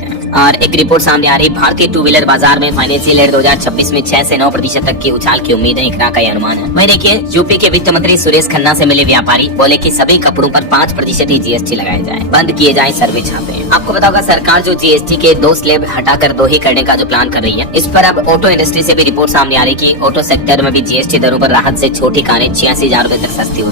है। और एक रिपोर्ट सामने आ रही भारतीय टू व्हीलर बाजार में फाइनेंशियल ईयर 2026 में 6 से 9% तक की उछाल की उम्मीद है। इकरा का अनुमान है। वहीं देखिए यूपी के वित्त मंत्री सुरेश खन्ना से मिले व्यापारी, बोले कि सभी कपड़ों पर 5% ही GST लगाया जाए, बंद किए जाए सर्वे छापे। आपको पता होगा सरकार जो GST के 2 स्लैब हटाकर 2 ही करने का जो प्लान कर रही है, इस पर अब ऑटो इंडस्ट्री से भी रिपोर्ट सामने आ रही कि ऑटो सेक्टर में भी GST दरों पर राहत से छोटी कारें 86,000 रूपए तक सस्ती हो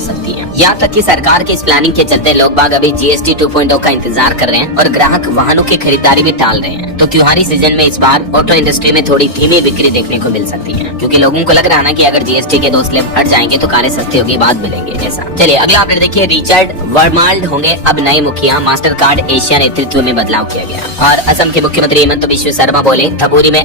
सकती है। यहाँ तक कि सरकार की इस प्लानिंग के चलते लोग बाग अभी GST 2.0 का इंतजार कर रहे हैं और ग्राहक वाहनों की खरीदारी भी टाल रहे हैं। तो त्योहारी सीजन में इस बार ऑटो इंडस्ट्री में थोड़ी धीमी बिक्री देखने को मिल सकती है, क्योंकि लोगों को लग रहा है ना कि अगर GST के 2 स्लैब हट जाएंगे तो कारें सस्ती होगी, बाद मिलेंगे ऐसा। चलिए अगला अपडेट देखिए रिचर्ड वर्माल्ड होंगे अब नए मुखिया। मास्टर कार्ड एशिया नेतृत्व में बदलाव किया गया। और असम के मुख्यमंत्री हेमंत बिश्व शर्मा बोले धबूरी में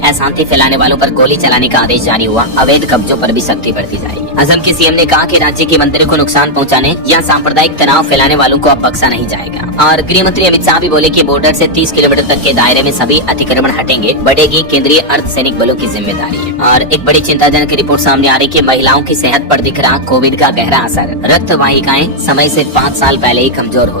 अशांति फैलाने वालों पर गोली चलाने का आदेश जारी हुआ। अवैध कब्जों पर भी सख्ती बढ़ती जाएगी। असम के CM ने कहा कि राज्य के मंदिरों को नुकसान पहुंचाने या सांप्रदायिक तनाव फैलाने वालों को अब बख्शा नहीं जाएगा। और गृह मंत्री अमित शाह भी बोले कि बॉर्डर से 30 किलोमीटर तक के दायरे में सभी अतिक्रमण हटेंगे, बढ़ेगी केंद्रीय अर्धसैनिक बलों की जिम्मेदारी है। और एक बड़ी चिंताजनक रिपोर्ट सामने आ रही कि महिलाओं की सेहत पर दिख रहा कोविड का गहरा असर। रक्त वाहिकाएं समय से 5 साल पहले ही कमजोर हो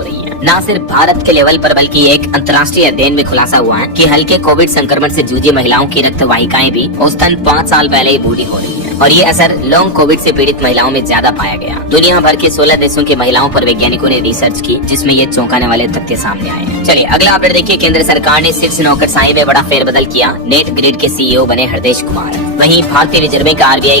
रही है। न सिर्फ भारत के लेवल पर बल्कि एक अंतर्राष्ट्रीय अध्ययन में खुलासा हुआ है कि हल्के कोविड संक्रमण से जूझी महिलाओं की रक्त वाहिकाएं भी औसतन 5 साल पहले ही बूढ़ी हो रही है। और ये असर लॉन्ग कोविड से पीड़ित महिलाओं में ज्यादा पाया गया। दुनिया भर के 16 देशों की महिलाओं पर वैज्ञानिकों ने रिसर्च की, जिसमें ये चौंकाने वाले तथ्य सामने आए हैं। चलिए अगला अपडेट देखिए केंद्र सरकार ने शीर्ष नौकरशाही में बड़ा फेरबदल किया। नेट ग्रिड के CEO बने हृदेश कुमार। वहीं भारतीय रिजर्व बैंक RBI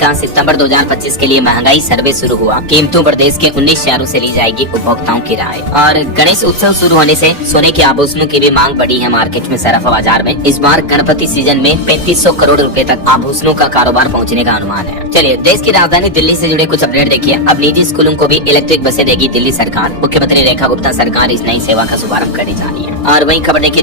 का सितंबर 2025 के लिए महंगाई सर्वे शुरू हुआ। कीमतों पर देश के 19 शहरों से ली जाएगी उपभोक्ताओं की राय। और गणेश उत्सव शुरू होने से सोने के आभूषणों की भी मांग बढ़ी है मार्केट में। सराफा बाजार में इस बार गणपति सीजन में 3500 करोड़ रुपए तक आभूषणों का कारोबार पहुंचने का अनुमान है। चलिए देश की राजधानी दिल्ली से जुड़े कुछ अपडेट देखिए। अब निजी स्कूलों को भी इलेक्ट्रिक बसें देगी दिल्ली सरकार। मुख्यमंत्री रेखा गुप्ता सरकार इस नई सेवा का शुभारंभ करने जा रही है। और वहीं खबर देखिए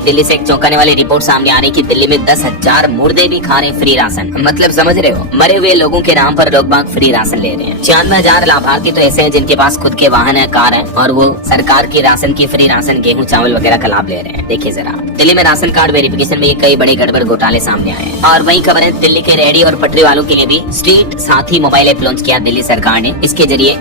दिल्ली से एक चौंकाने वाली रिपोर्ट सामने आ रही कि दिल्ली में 10,000 मुर्दे भी खा रहे फ्री राशन। मतलब समझ रहे हो, मरे हुए लोगों के नाम पर लोग बाग फ्री राशन ले रहे हैं। 96,000 लाभार्थी तो ऐसे हैं जिनके पास खुद के वाहन है, कार है, और वो सरकार की राशन की फ्री राशन गेहूं चावल वगैरह का लाभ ले रहे हैं। देखिए जरा दिल्ली में राशन कार्ड वेरिफिकेशन में कई बड़े गड़बड़ घोटाले सामने आए हैं। और वही खबर है दिल्ली के रेहड़ी और पटरी वालों के लिए भी स्ट्रीट साथी मोबाइल ऐप लॉन्च किया दिल्ली सरकार ने। इसके जरिए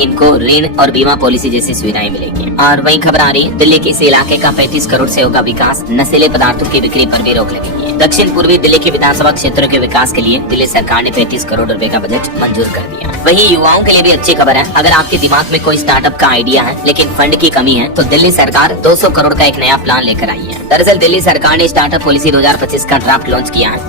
इनको ऋण और बीमा पॉलिसी जैसी सुविधाएं मिलेगी। और वही खबर आ रही है दिल्ली के इस इलाके का 35 करोड़ से होगा विकास। नशीले पदार्थों की बिक्री पर भी रोक लगेगी। दक्षिण पूर्वी दिल्ली के विधानसभा क्षेत्रों के विकास के लिए दिल्ली सरकार ने 35 करोड़ रुपए का बजट मंजूर कर दिया। वहीं युवाओं के लिए भी अच्छी खबर है। अगर आपके दिमाग में कोई स्टार्टअप का आइडिया है लेकिन फंड की कमी है तो दिल्ली सरकार 200 करोड़ का एक नया प्लान लेकर आई है। दरअसल दिल्ली सरकार ने स्टार्टअप पॉलिसी 2025 का ड्राफ्ट लॉन्च किया है,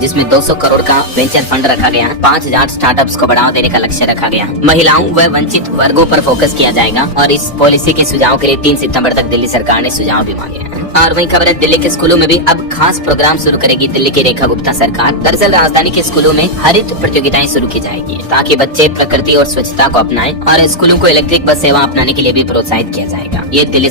जिसमें 200 करोड़ का वेंचर फंड रखा गया है। 5,000 स्टार्टअप्स को बढ़ावा देने का लक्ष्य रखा गया। महिलाओं व वंचित वर्गों पर फोकस किया जाएगा। और इस पॉलिसी के सुझाव के लिए 3 सितंबर तक दिल्ली सरकार ने सुझाव भी मांगे हैं। और वही खबर है दिल्ली के स्कूलों में भी अब खास प्रोग्राम शुरू करेगी दिल्ली की रेखा गुप्ता सरकार। दरअसल राजधानी के स्कूलों में हरित प्रतियोगिताएं शुरू की जाएगी ताकि बच्चे प्रकृति और स्वच्छता को अपनाएं और स्कूलों को इलेक्ट्रिक बस सेवा अपनाने के लिए भी प्रोत्साहित किया जाएगा। ये दिल्ली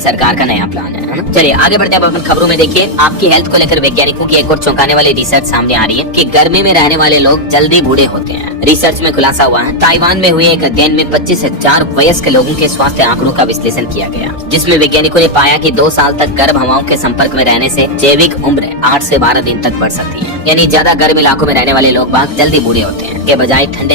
सरकार का नया प्लान है ना। चलिए आगे बढ़ते हैं अपन खबरों में। देखिए आपकी हेल्थ को लेकर वैज्ञानिकों की एक और चौंकाने वाली रिसर्च सामने आ रही है कि गर्मी में रहने वाले लोग जल्दी बूढ़े होते हैं। रिसर्च में खुलासा हुआ है ताइवान में हुए एक अध्ययन में 25,000 वयस्क लोगों के स्वास्थ्य आंकड़ों का विश्लेषण किया गया, जिसमें वैज्ञानिकों ने पाया कि 2 साल तक गर्म हवाओं के संपर्क में रहने से जैविक उम्र 8 से 12 दिन तक बढ़ सकती है। यानी ज्यादा गर्म इलाकों में रहने वाले लोग बाग जल्दी बूढ़े होते हैं के बजाय ठंडे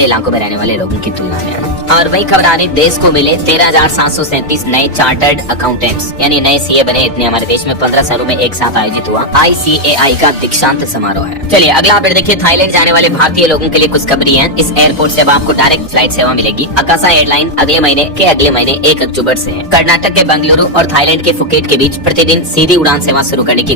इलाकों में रहने वाले लोगों की तुलना में। और वही खबर आ रही देश को मिले 13,737 नए चार्टर्ड अकाउंटेंट्स यानी नए सीए बने। इतने हमारे देश में 15 शहरों में एक साथ आयोजित हुआ ICAI का दीक्षांत समारोह है। चलिए अगला अपडेट देखिए, थाईलैंड जाने वाले भारतीय लोगों के लिए खुशखबरी है। इस एयरपोर्ट से अब आपको डायरेक्ट फ्लाइट सेवा मिलेगी। आकाशा एयरलाइन अगले महीने 1 अक्टूबर से कर्नाटक के बेंगलुरु और थाईलैंड के फुकेट के बीच प्रतिदिन सीधी उड़ान सेवा शुरू करने की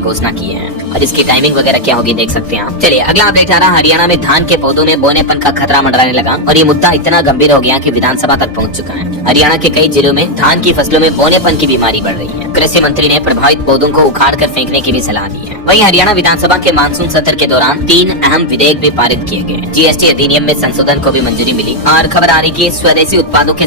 घोषणा की है और इसकी टाइमिंग वगैरह क्या होगी देख सकते हैं आप। चलिए अगला अपडेट आ रहा, हरियाणा में धान के पौधों में बोनेपन का खतरा मंडराने लगा और ये मुद्दा इतना गंभीर हो गया कि विधानसभा तक पहुंच चुका है। हरियाणा के कई जिलों में धान की फसलों में बोनेपन की बीमारी बढ़ रही है। कृषि मंत्री ने प्रभावित पौधों को उखाड़ कर फेंकने की भी सलाह दी है। वहीं हरियाणा विधानसभा के मानसून सत्र के दौरान 3 अहम विधेयक भी पारित किए गए। GST अधिनियम में संशोधन को भी मंजूरी मिली और खबर आ रही कि स्वदेशी उत्पादों के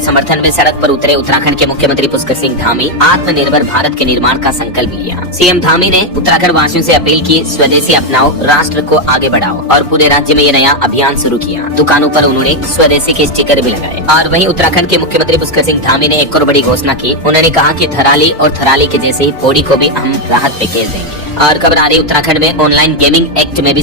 समर्थन में सड़क पर उतरे उत्तराखंड के मुख्यमंत्री पुष्कर सिंह धामी आत्मनिर्भर भारत के निर्माण का संकल्प लिया। CM धामी ने उत्तराखंड वासियों से अपील की, स्वदेशी अपनाओ, राष्ट्र को आगे बढ़ाओ और पूरे राज्य में ये नया अभियान शुरू किया। दुकानों पर उन्होंने स्वदेशी के स्टिकर भी लगाए। और वहीं उत्तराखंड के मुख्यमंत्री पुष्कर सिंह धामी ने एक और बड़ी घोषणा की। उन्होंने कहा कि थराली और थराली के जैसे ही पौड़ी को भी हम राहत पैकेज देंगे। और खबर आ रही उत्तराखंड में ऑनलाइन गेमिंग एक्ट में भी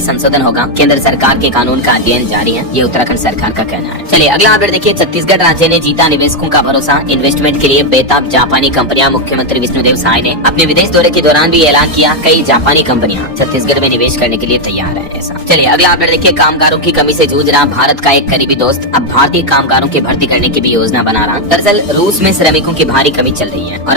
संशोधन होगा। केंद्र सरकार के कानून का अध्ययन जारी है, ये उत्तराखंड सरकार का कहना है। चलिए अगला अपडेट देखिए, छत्तीसगढ़ राज्य ने जीता निवेशकों का भरोसा। इन्वेस्टमेंट के लिए बेताब जापानी कंपनियां। मुख्यमंत्री विष्णुदेव साय ने अपने विदेश दौरे के दौरान भी ऐलान किया, कई जापानी कंपनियां छत्तीसगढ़ में निवेश करने के लिए तैयार है ऐसा। चलिए अगला अपडेट देखिए, कामगारों की कमी से जूझ रहा भारत का एक करीबी दोस्त अब भारतीय कामगारों की भर्ती करने की भी योजना बना रहा। दरअसल रूस में श्रमिकों की भारी कमी चल रही है और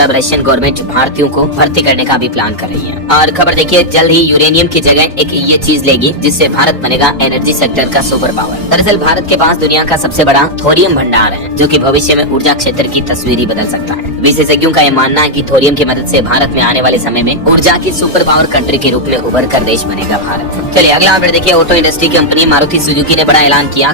अब रशियन गवर्नमेंट भारतीयों को भर्ती करने का भी प्लान कर रही है। और खबर देखिए, जल्द ही यूरेनियम की जगह एक ये चीज लेगी जिससे भारत बनेगा एनर्जी सेक्टर का सुपर पावर। दरअसल भारत के पास दुनिया का सबसे बड़ा थोरियम भंडार है जो कि भविष्य में ऊर्जा क्षेत्र की तस्वीर ही बदल सकता है। विशेषज्ञों का यह मानना है कि थोरियम की मदद से भारत में आने वाले समय में ऊर्जा की सुपर पावर कंट्री के रूप में उभर कर देश बनेगा भारत। चलिए अगला अपडेट देखिए, auto industry company Maruti Suzuki ने बड़ा ऐलान किया,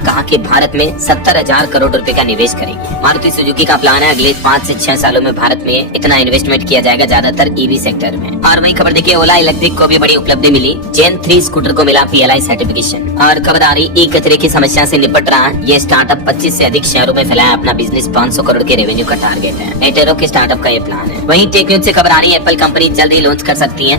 कहा कि भारत में 70,000 करोड़ रुपए का निवेश करेगी। मारुति सुजुकी का प्लान है अगले 5 से 6 सालों में भारत में इतना इन्वेस्टमेंट किया जाएगा, ज्यादातर EV सेक्टर में। और वही खबर देखिए, ओला इलेक्ट्रिक को भी बड़ी उपलब्धि मिली। जेन 3 स्कूटर को मिला PLI सर्टिफिकेशन। और खबर आ रही ई कचरे की समस्या से निपट रहा है ये स्टार्टअप। 25 से अधिक शहरों में फैलाया अपना बिजनेस। 500 करोड़ के रेवेन्यू का टारगेट है। एटेरो के स्टार्टअप का ये प्लान है। वहीं टेक न्यूज से खबर आ रही है, एप्पल कंपनी जल्द ही लॉन्च कर सकती है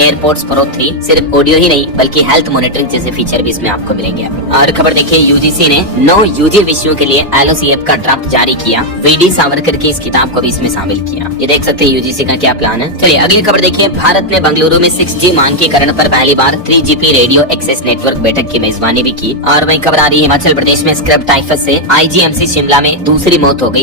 एयरपोर्ट्स प्रो 3। सिर्फ ऑडियो ही नहीं बल्कि हेल्थ मॉनिटरिंग जैसे फीचर भी इसमें आपको मिलेंगे। और खबर देखिए, UGC ने 9 UG विषयों के लिए LOCF का ड्राफ्ट जारी किया। VD सावरकर की इस किताब को भी इसमें शामिल किया। ये देख सकते हैं UGC का क्या प्लान है। चलिए अगली खबर देखिए, भारत ने बेंगलुरु में 6G मानकीकरण पर पहली बार 3GP रेडियो एक्सेस नेटवर्क बैठक की मेजबानी भी की। और वहीं खबर आ रही है, हिमाचल प्रदेश में स्क्रब टाइफस से IGMC शिमला में दूसरी मौत हो गई,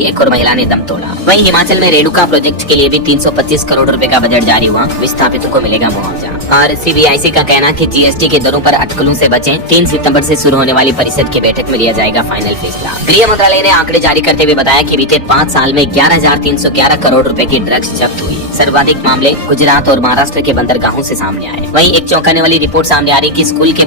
एक और महिला ने दम तोड़ा। वहीं हिमाचल में रेणुका प्रोजेक्ट के लिए भी 325 करोड़ रुपए का बजट जारी हुआ। विस्थापितों को मिलेगा मुआवजा। और CBIC का कहना कि GST के दरों पर अटकलों से बचें। 3 सितंबर से शुरू होने वाली परिषद की बैठक में लिया जाएगा फाइनल फैसला। गृह मंत्रालय ने आंकड़े जारी करते हुए बताया कि बीते 5 साल में 11,311 करोड़ रुपए की ड्रग्स जब्त हुई। सर्वाधिक मामले गुजरात और महाराष्ट्र के बंदरगाहों से सामने आए। वहीं एक चौंकाने वाली रिपोर्ट सामने आ रही कि स्कूल के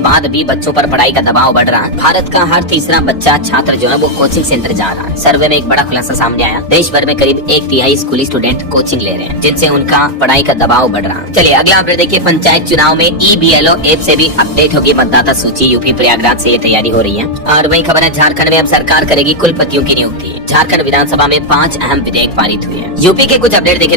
बाद भी बच्चों पर पढ़ाई का दबाव बढ़ रहा है। भारत का हर तीसरा बच्चा छात्र जो है वो कोचिंग सेंटर जा रहा है। सर्वे में एक बड़ा खुलासा सामने आया, देश भर में करीब 1/3 स्कूली स्टूडेंट कोचिंग ले रहे हैं, जिनसे उनका पढ़ाई का दबाव बढ़ रहा है। चलिए अगला अपडेट देखिए, पंचायत चुनाव में EBLO ऐप से भी अपडेट होगी मतदाता सूची। यूपी प्रयागराज से ये तैयारी हो रही है। और वही खबर है, झारखंड में अब सरकार करेगी कुलपतियों की नियुक्ति। झारखंड विधानसभा में 5 अहम विधेयक पारित हुए हैं। यूपी के कुछ अपडेट देखे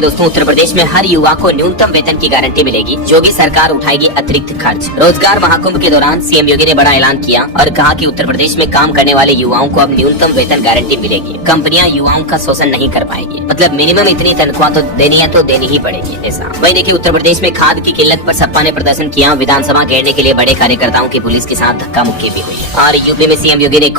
दोस्तों, उत्तर प्रदेश में हर युवा को न्यूनतम वेतन की गारंटी मिलेगी। योगी सरकार उठाएगी अतिरिक्त खर्च। रोजगार महाकुंभ के दौरान CM योगी ने बड़ा ऐलान किया और कहा कि उत्तर प्रदेश में काम करने वाले युवाओं को अब न्यूनतम वेतन गारंटी मिलेगी। कंपनियां युवाओं का शोषण नहीं कर पाएगी, मतलब मिनिमम इतनी तनख्वाह तो देनी ही पड़ेगी ऐसा। वही देखिए, उत्तर प्रदेश में खाद की किल्लत पर सपा ने प्रदर्शन किया। विधानसभा घेरने के लिए बड़े कार्यकर्ताओं की पुलिस के साथ धक्का मुक्की भी हुई। और यूपी में CM योगी ने एक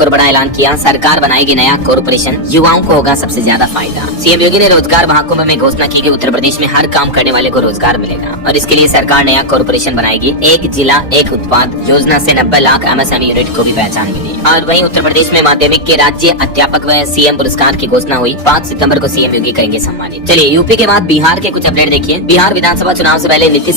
और बड़ा ऐलान किया, सरकार बनाएगी नया कॉर्पोरेशन, युवाओं को होगा सबसे ज्यादा फायदा। CM योगी ने रोजगार महाकुंभ में घोषणा की कि उत्तर प्रदेश प्रदेश में हर काम करने वाले को रोजगार मिलेगा और इसके लिए सरकार नया कॉर्पोरेशन बनाएगी। एक जिला एक उत्पाद योजना से 90 लाख MSME यूनिट को भी पहचान मिली। और वहीं उत्तर प्रदेश में माध्यमिक के राज्य अध्यापक व CM पुरस्कार की घोषणा हुई। 5 सितंबर को CM योगी करेंगे सम्मानित। चलिए यूपी के बाद बिहार के कुछ अपडेट देखिए। बिहार विधानसभा चुनाव से पहले नीतीश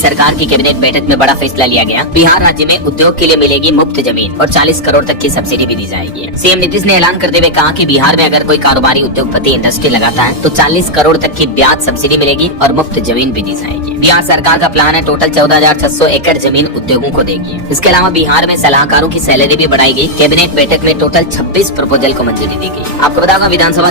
सरकार की कैबिनेट बैठक में बड़ा फैसला लिया गया। बिहार राज्य में उद्योग के लिए मिलेगी मुफ्त जमीन और 40 करोड़ तक की सब्सिडी भी दी जाएगी। CM नीतीश ने ऐलान करते हुए कहा कि बिहार में अगर कोई कारोबारी उद्योगपति इंडस्ट्री लगाता है तो 40 करोड़ तक की ब्याज सब्सिडी मिलेगी और मुफ्त जमीन भी दी जाएगी। बिहार सरकार का प्लान है टोटल 14,600 एकड़ जमीन उद्योगों को देगी। इसके अलावा बिहार में सलाहकारों की सैलरी भी बढ़ाई गई। कैबिनेट बैठक में टोटल 26 प्रपोजल को मंजूरी दी गई। आपको बता दूं विधानसभा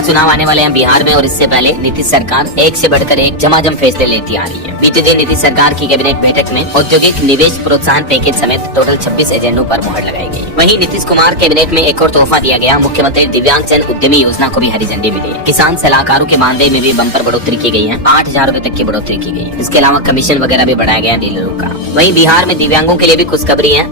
चुनाव आने वाले हैं बिहार में और इससे पहले नीतीश सरकार एक से बढ़कर एक झमाझम फैसले लेती आ रही है। बीते दिन नीतीश सरकार की कैबिनेट बैठक में औद्योगिक निवेश प्रोत्साहन पैकेज समेत टोटल 26 एजेंडों पर मुहर लगाई गई। वहीं नीतीश कुमार कैबिनेट में एक और तोहफा दिया गया। मुख्यमंत्री दिव्यांग जन उद्यमी योजना को भी हरी झंडी मिली। किसान सलाहकारों के मानदेय में भी बम्पर बढ़ोतरी की गई है। 8,000 रूपए तक की बढ़ोतरी की गई। इसके अलावा कमीशन वगैरह भी बढ़ाया गया डीलरों का। वहीं बिहार में दिव्यांगों के लिए भी खुशखबरी है।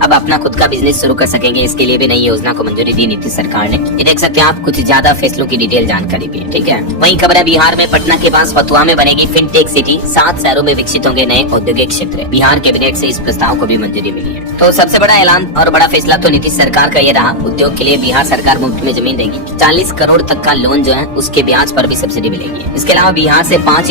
अब अपना खुद का बिजनेस शुरू कर सकेंगे। इसके लिए भी नई योजना को मंजूरी दी नीतीश सरकार ने। ये देख सकते हैं आप कुछ ज्यादा फैसलों की डिटेल जानकारी भी है। ठीक है। वहीं खबर है बिहार में पटना के पास फतुहा में बनेगी फिनटेक सिटी। 7 शहरों में विकसित होंगे नए औद्योगिक क्षेत्र। बिहार कैबिनेट से इस प्रस्ताव को भी मंजूरी मिली है। तो सबसे बड़ा ऐलान और बड़ा फैसला तो नीतीश सरकार का ये रहा। उद्योग के लिए बिहार सरकार मुफ्त में जमीन देगी। 40 करोड़ तक का लोन जो है उसके ब्याज पर भी सब्सिडी मिलेगी। इसके अलावा बिहार से 5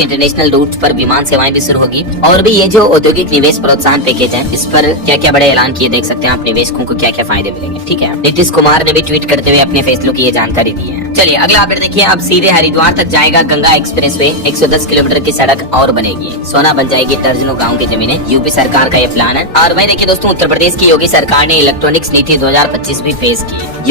इंटरनेशनल रूट पर विमान सेवाएं भी शुरू होगी। और भी ये जो औद्योगिक निवेश प्रोत्साहन पैकेज है इस पर क्या क्या बड़े ऐलान किए देख सकते हैं आप। निवेशकों को क्या क्या फायदे मिलेंगे। ठीक है। नीतीश कुमार ने भी ट्वीट करते हुए अपने फैसलों की ये जानकारी दी है। चलिए अगला अपडेट देखिए। अब सीधे हरिद्वार तक जाएगा गंगा एक्सप्रेसवे। 110 किलोमीटर की सड़क और बनेगी। सोना बन जाएगी दर्जनों गाँव की जमीनें। यूपी सरकार का ये प्लान है। और वही देखिए दोस्तों उत्तर प्रदेश की योगी सरकार ने इलेक्ट्रॉनिक्स नीति 2025 भी पेश की।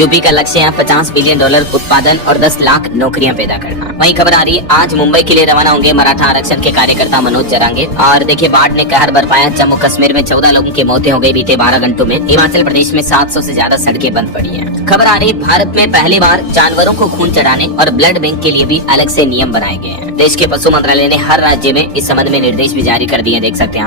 यूपी का लक्ष्य है $50 बिलियन उत्पादन और 10 लाख नौकरियां पैदा करना। वही खबर आ रही है आज मुंबई के लिए रवाना होंगे मराठा आरक्षण के कार्यकर्ता मनोज जरांगे। और देखिए बाढ़ ने कहर बरपाया। जम्मू कश्मीर में 14 लोगों की मौतें हो गई बीते 12 घंटों में। हिमाचल प्रदेश में 700 से ज्यादा सड़कें बंद पड़ी हैं। खबर आ रही भारत में पहली बार जानवरों को खून चढ़ाने और ब्लड बैंक के लिए भी अलग से नियम बनाए गए हैं। देश के पशु मंत्रालय ने हर राज्य में इस संबंध में निर्देश भी जारी कर दिए देख सकते हैं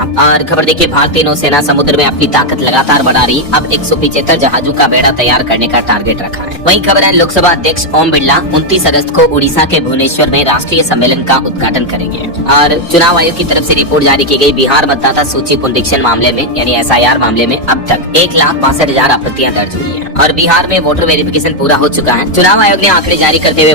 आप। और खबर देखिए भारतीय नौसेना समुद्र में अपनी ताकत लगातार बढ़ा रही। अब 175 जहाजों का बेड़ा तैयार करने का टारगेट रखा है। वहीं खबर है लोकसभा अध्यक्ष ओम बिरला 29 अगस्त को उड़ीसा के भुवनेश्वर में राष्ट्रीय सम्मेलन का उद्घाटन करेंगे। और चुनाव आयोग की तरफ से रिपोर्ट जारी की गई। बिहार मतदाता सूची पुनरीक्षण मामले में यानी SIR मामले में अब तक 1,62,000 आपत्तियां दर्ज हुई है। और बिहार में वोटर वेरिफिकेशन पूरा हो चुका है। चुनाव आयोग ने आंकड़े जारी करते हुए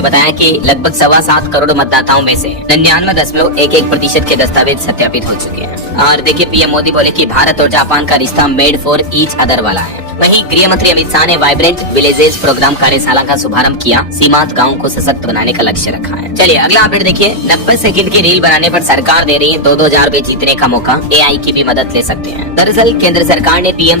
बताया कि लगभग 7.25 करोड़ मतदाताओं में से 99.11% के दस्तावेज सत्यापित हो चुके हैं। और देखिए पीएम मोदी बोले कि भारत और जापान का रिश्ता मेड फॉर ईच अदर वाला है। वहीं गृह मंत्री अमित शाह ने वाइब्रेंट विलेजेस प्रोग्राम कार्यशाला का शुभारंभ किया। सीमांत गाँव को सशक्त बनाने का लक्ष्य रखा है। चलिए अगला अपडेट देखिए। 90 सेकंड की रील बनाने पर सरकार दे रही है 2,000 रुपए जीतने का मौका। AI की भी मदद ले सकते हैं। दरअसल केंद्र सरकार ने PM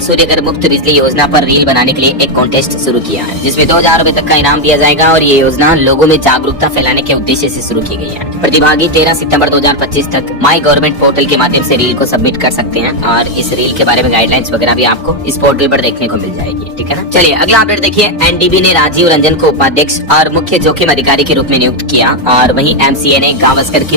सूर्यघर मुफ्त बिजली योजना पर रील बनाने के लिए एक कॉन्टेस्ट शुरू किया है जिसमें 2,000 रुपए तक का इनाम दिया जाएगा। और ये योजना लोगों में जागरूकता फैलाने के उद्देश्य से शुरू की गई है। प्रतिभागी 13 सितंबर 2025 तक माई गवर्नमेंट पोर्टल के माध्यम से रील को सबमिट कर सकते हैं। और इस रील के बारे में गाइडलाइंस वगैरह भी आपको इस पोर्टल पर देखने को मिल जाएगी। ठीक है ना। चलिए अगला अपडेट देखिए। NDB ने राजीव रंजन को उपाध्यक्ष और मुख्य जोखिम अधिकारी के रूप में नियुक्त किया। और वहीं MCA ने गावस्कर की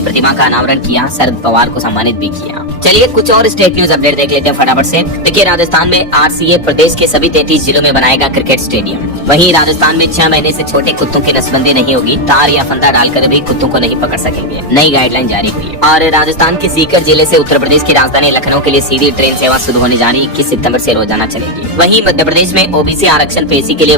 प्रतिमा का अनावरण किया। शरद पवार को सम्मानित भी किया। चलिए कुछ और स्टेट न्यूज अपडेट देख लेते हैं फटाफट से। देखिए राजस्थान में RCA प्रदेश के सभी 33 जिलों में बनाएगा क्रिकेट स्टेडियम। वहीं राजस्थान में 6 महीने से छोटे कुत्तों की नसबंदी नहीं होगी। तार या फंदा डालकर भी कुत्तों को नहीं पकड़ सकेंगे। नई गाइडलाइन जारी हुई है। और राजस्थान के सीकर जिले से उत्तर प्रदेश की राजधानी लखनऊ के लिए सीधी ट्रेन सेवा शुरू होने जा रही 21 सितंबर से रोजाना चलेगी। वहीं मध्य प्रदेश में OBC आरक्षण पेशी के लिए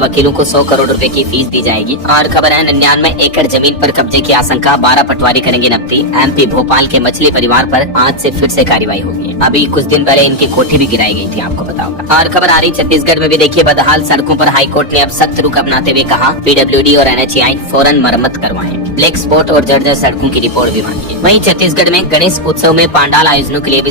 वकीलों को 100 करोड़ रुपए की फीस दी जाएगी। और खबर है 99 एकड़ जमीन पर कब्जे की आशंका। 12 पटवारी करेंगे नफ्ती। MP भोपाल के मछली परिवार पर आज से फिर से कार्रवाई होगी। अभी कुछ दिन पहले इनकी कोठी भी गिराई गई थी आपको पता होगा। और खबर आ रही छत्तीसगढ़ में भी देखिए बदहाल सड़कों पर हाईकोर्ट ने अब सख्त रुख अपनाते हुए कहा PWD और NHAI फौरन मरम्मत करवाएं। ब्लैक स्पॉट और जर्जर सड़कों की रिपोर्ट भी मांगी है। वहीं छत्तीसगढ़ में गणेश उत्सव में पांडाल आयोजनों के लिए भी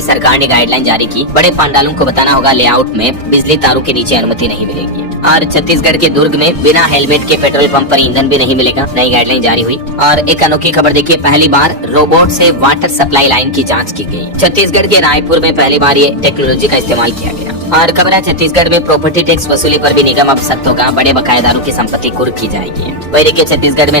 सरकार ने गाइडलाइन जारी की। बड़े पांडालों को बताना होगा लेआउट में बिजली तारों के नीचे अनुमति नहीं मिलेगी। और छत्तीसगढ़ के दुर्ग में बिना हेलमेट के पेट्रोल पंप पर ईंधन भी नहीं मिलेगा। नई गाइडलाइन जारी हुई। और एक अनोखी खबर देखिए पहली बार रोबोट से वाटर सप्लाई लाइन की जांच की गई। छत्तीसगढ़ के रायपुर में पहली बार ये टेक्नोलॉजी का इस्तेमाल किया गया। और खबर है छत्तीसगढ़ में प्रॉपर्टी टैक्स वसूली पर भी निगम अब सख्त होगा। बड़े बकायेदारों की संपत्ति कुर्क की जाएगी। वही देखिए छत्तीसगढ़ में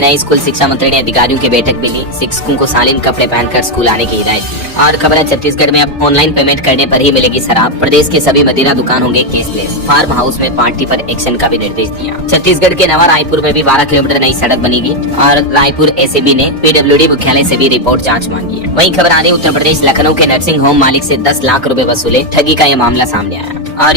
नई स्कूल शिक्षा मंत्री ने ने अधिकारियों की बैठक भी ली, शिक्षकों को शालीन कपड़े पहनकर स्कूल आने की हिदायत दी। और खबर है छत्तीसगढ़ में अब ऑनलाइन पेमेंट करने पर ही मिलेगी शराब, प्रदेश के सभी मदिरा दुकान होंगे केसलेस। फार्म हाउस में पार्टी पर एक्शन का भी निर्देश दिया। छत्तीसगढ़ के नवा रायपुर में भी 12 किलोमीटर नई सड़क बनेगी और रायपुर एसीबी ने पीडब्ल्यूडी मुख्यालय से भी रिपोर्ट जांच मांगी है। वहीं खबर आ रही उत्तर प्रदेश लखनऊ के नर्सिंग होम मालिक से 10 लाख रुपए वसूले, ठगी का यह मामला सामने आया। और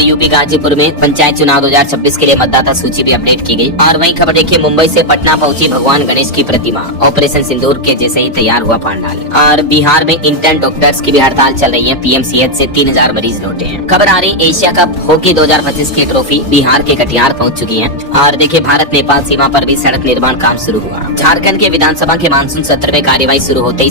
यूपी गाजीपुर में पंचायत चुनाव 2026 के लिए मतदाता सूची भी अपडेट की गई। और वहीं खबर देखिए मुंबई से पटना पहुंची भगवान गणेश की प्रतिमा, ऑपरेशन सिंदूर के जैसे ही तैयार हुआ पंडाल। और बिहार में इंटर्न डॉक्टर्स की भी हड़ताल चल रही है, पीएमसीएच से 3000 मरीज लौटे हैं। खबर आ रही एशिया कप हॉकी 2025 की ट्रॉफी बिहार के कटिहार पहुंच चुकी है। और देखिए भारत नेपाल सीमा पर भी सड़क निर्माण काम शुरू हुआ। झारखंड के विधानसभा के मानसून सत्र में कार्यवाही शुरू होते ही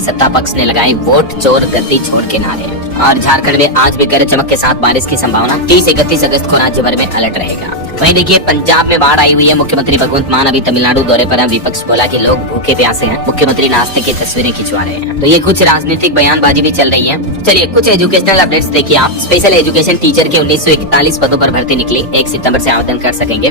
सत्ता पक्ष ने लगाए वोट चोर गद्दी छोड़ के नारे। और झारखंड में आज भी गरज चमक के साथ बारिश की संभावना, 30 से 31 अगस्त को राज्य भर में अलर्ट रहेगा। वहीं देखिए पंजाब में बाढ़ आई हुई है, मुख्यमंत्री भगवंत मान अभी तमिलनाडु दौरे पर हैं। विपक्ष बोला कि लोग भूखे प्यासे हैं, मुख्यमंत्री नाश्ते की तस्वीरें खिंचवा रहे हैं। तो ये कुछ राजनीतिक बयानबाजी भी चल रही है। चलिए कुछ एजुकेशनल अपडेट्स देखिए आप। स्पेशल एजुकेशन टीचर के 1941 पदों पर भर्ती निकली, 1 सितंबर से आवेदन कर सकेंगे।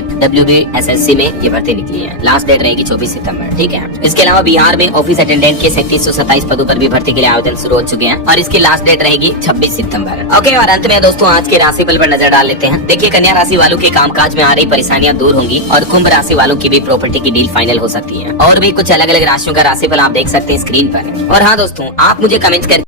WBSSC में ये भर्ती निकली है, लास्ट डेट रहेगी 24 सितंबर, ठीक है। इसके अलावा बिहार में ऑफिस अटेंडेंट के 3727 पदों पर भी भर्ती के लिए आवेदन शुरू हो चुके हैं और इसकी लास्ट डेट रहेगी 26 सितंबर। ओके, और अंत में दोस्तों आज के राशिफल पर नजर डाल लेते हैं। देखिए कन्या राशि वालों के कामकाज में आ रही परेशानियां दूर होंगी और कुंभ राशि वालों की भी प्रॉपर्टी की डील फाइनल हो सकती है। और भी कुछ अलग अलग राशियों का राशिफल आप देख सकते हैं स्क्रीन पर। और हाँ दोस्तों, आप मुझे कमेंट कर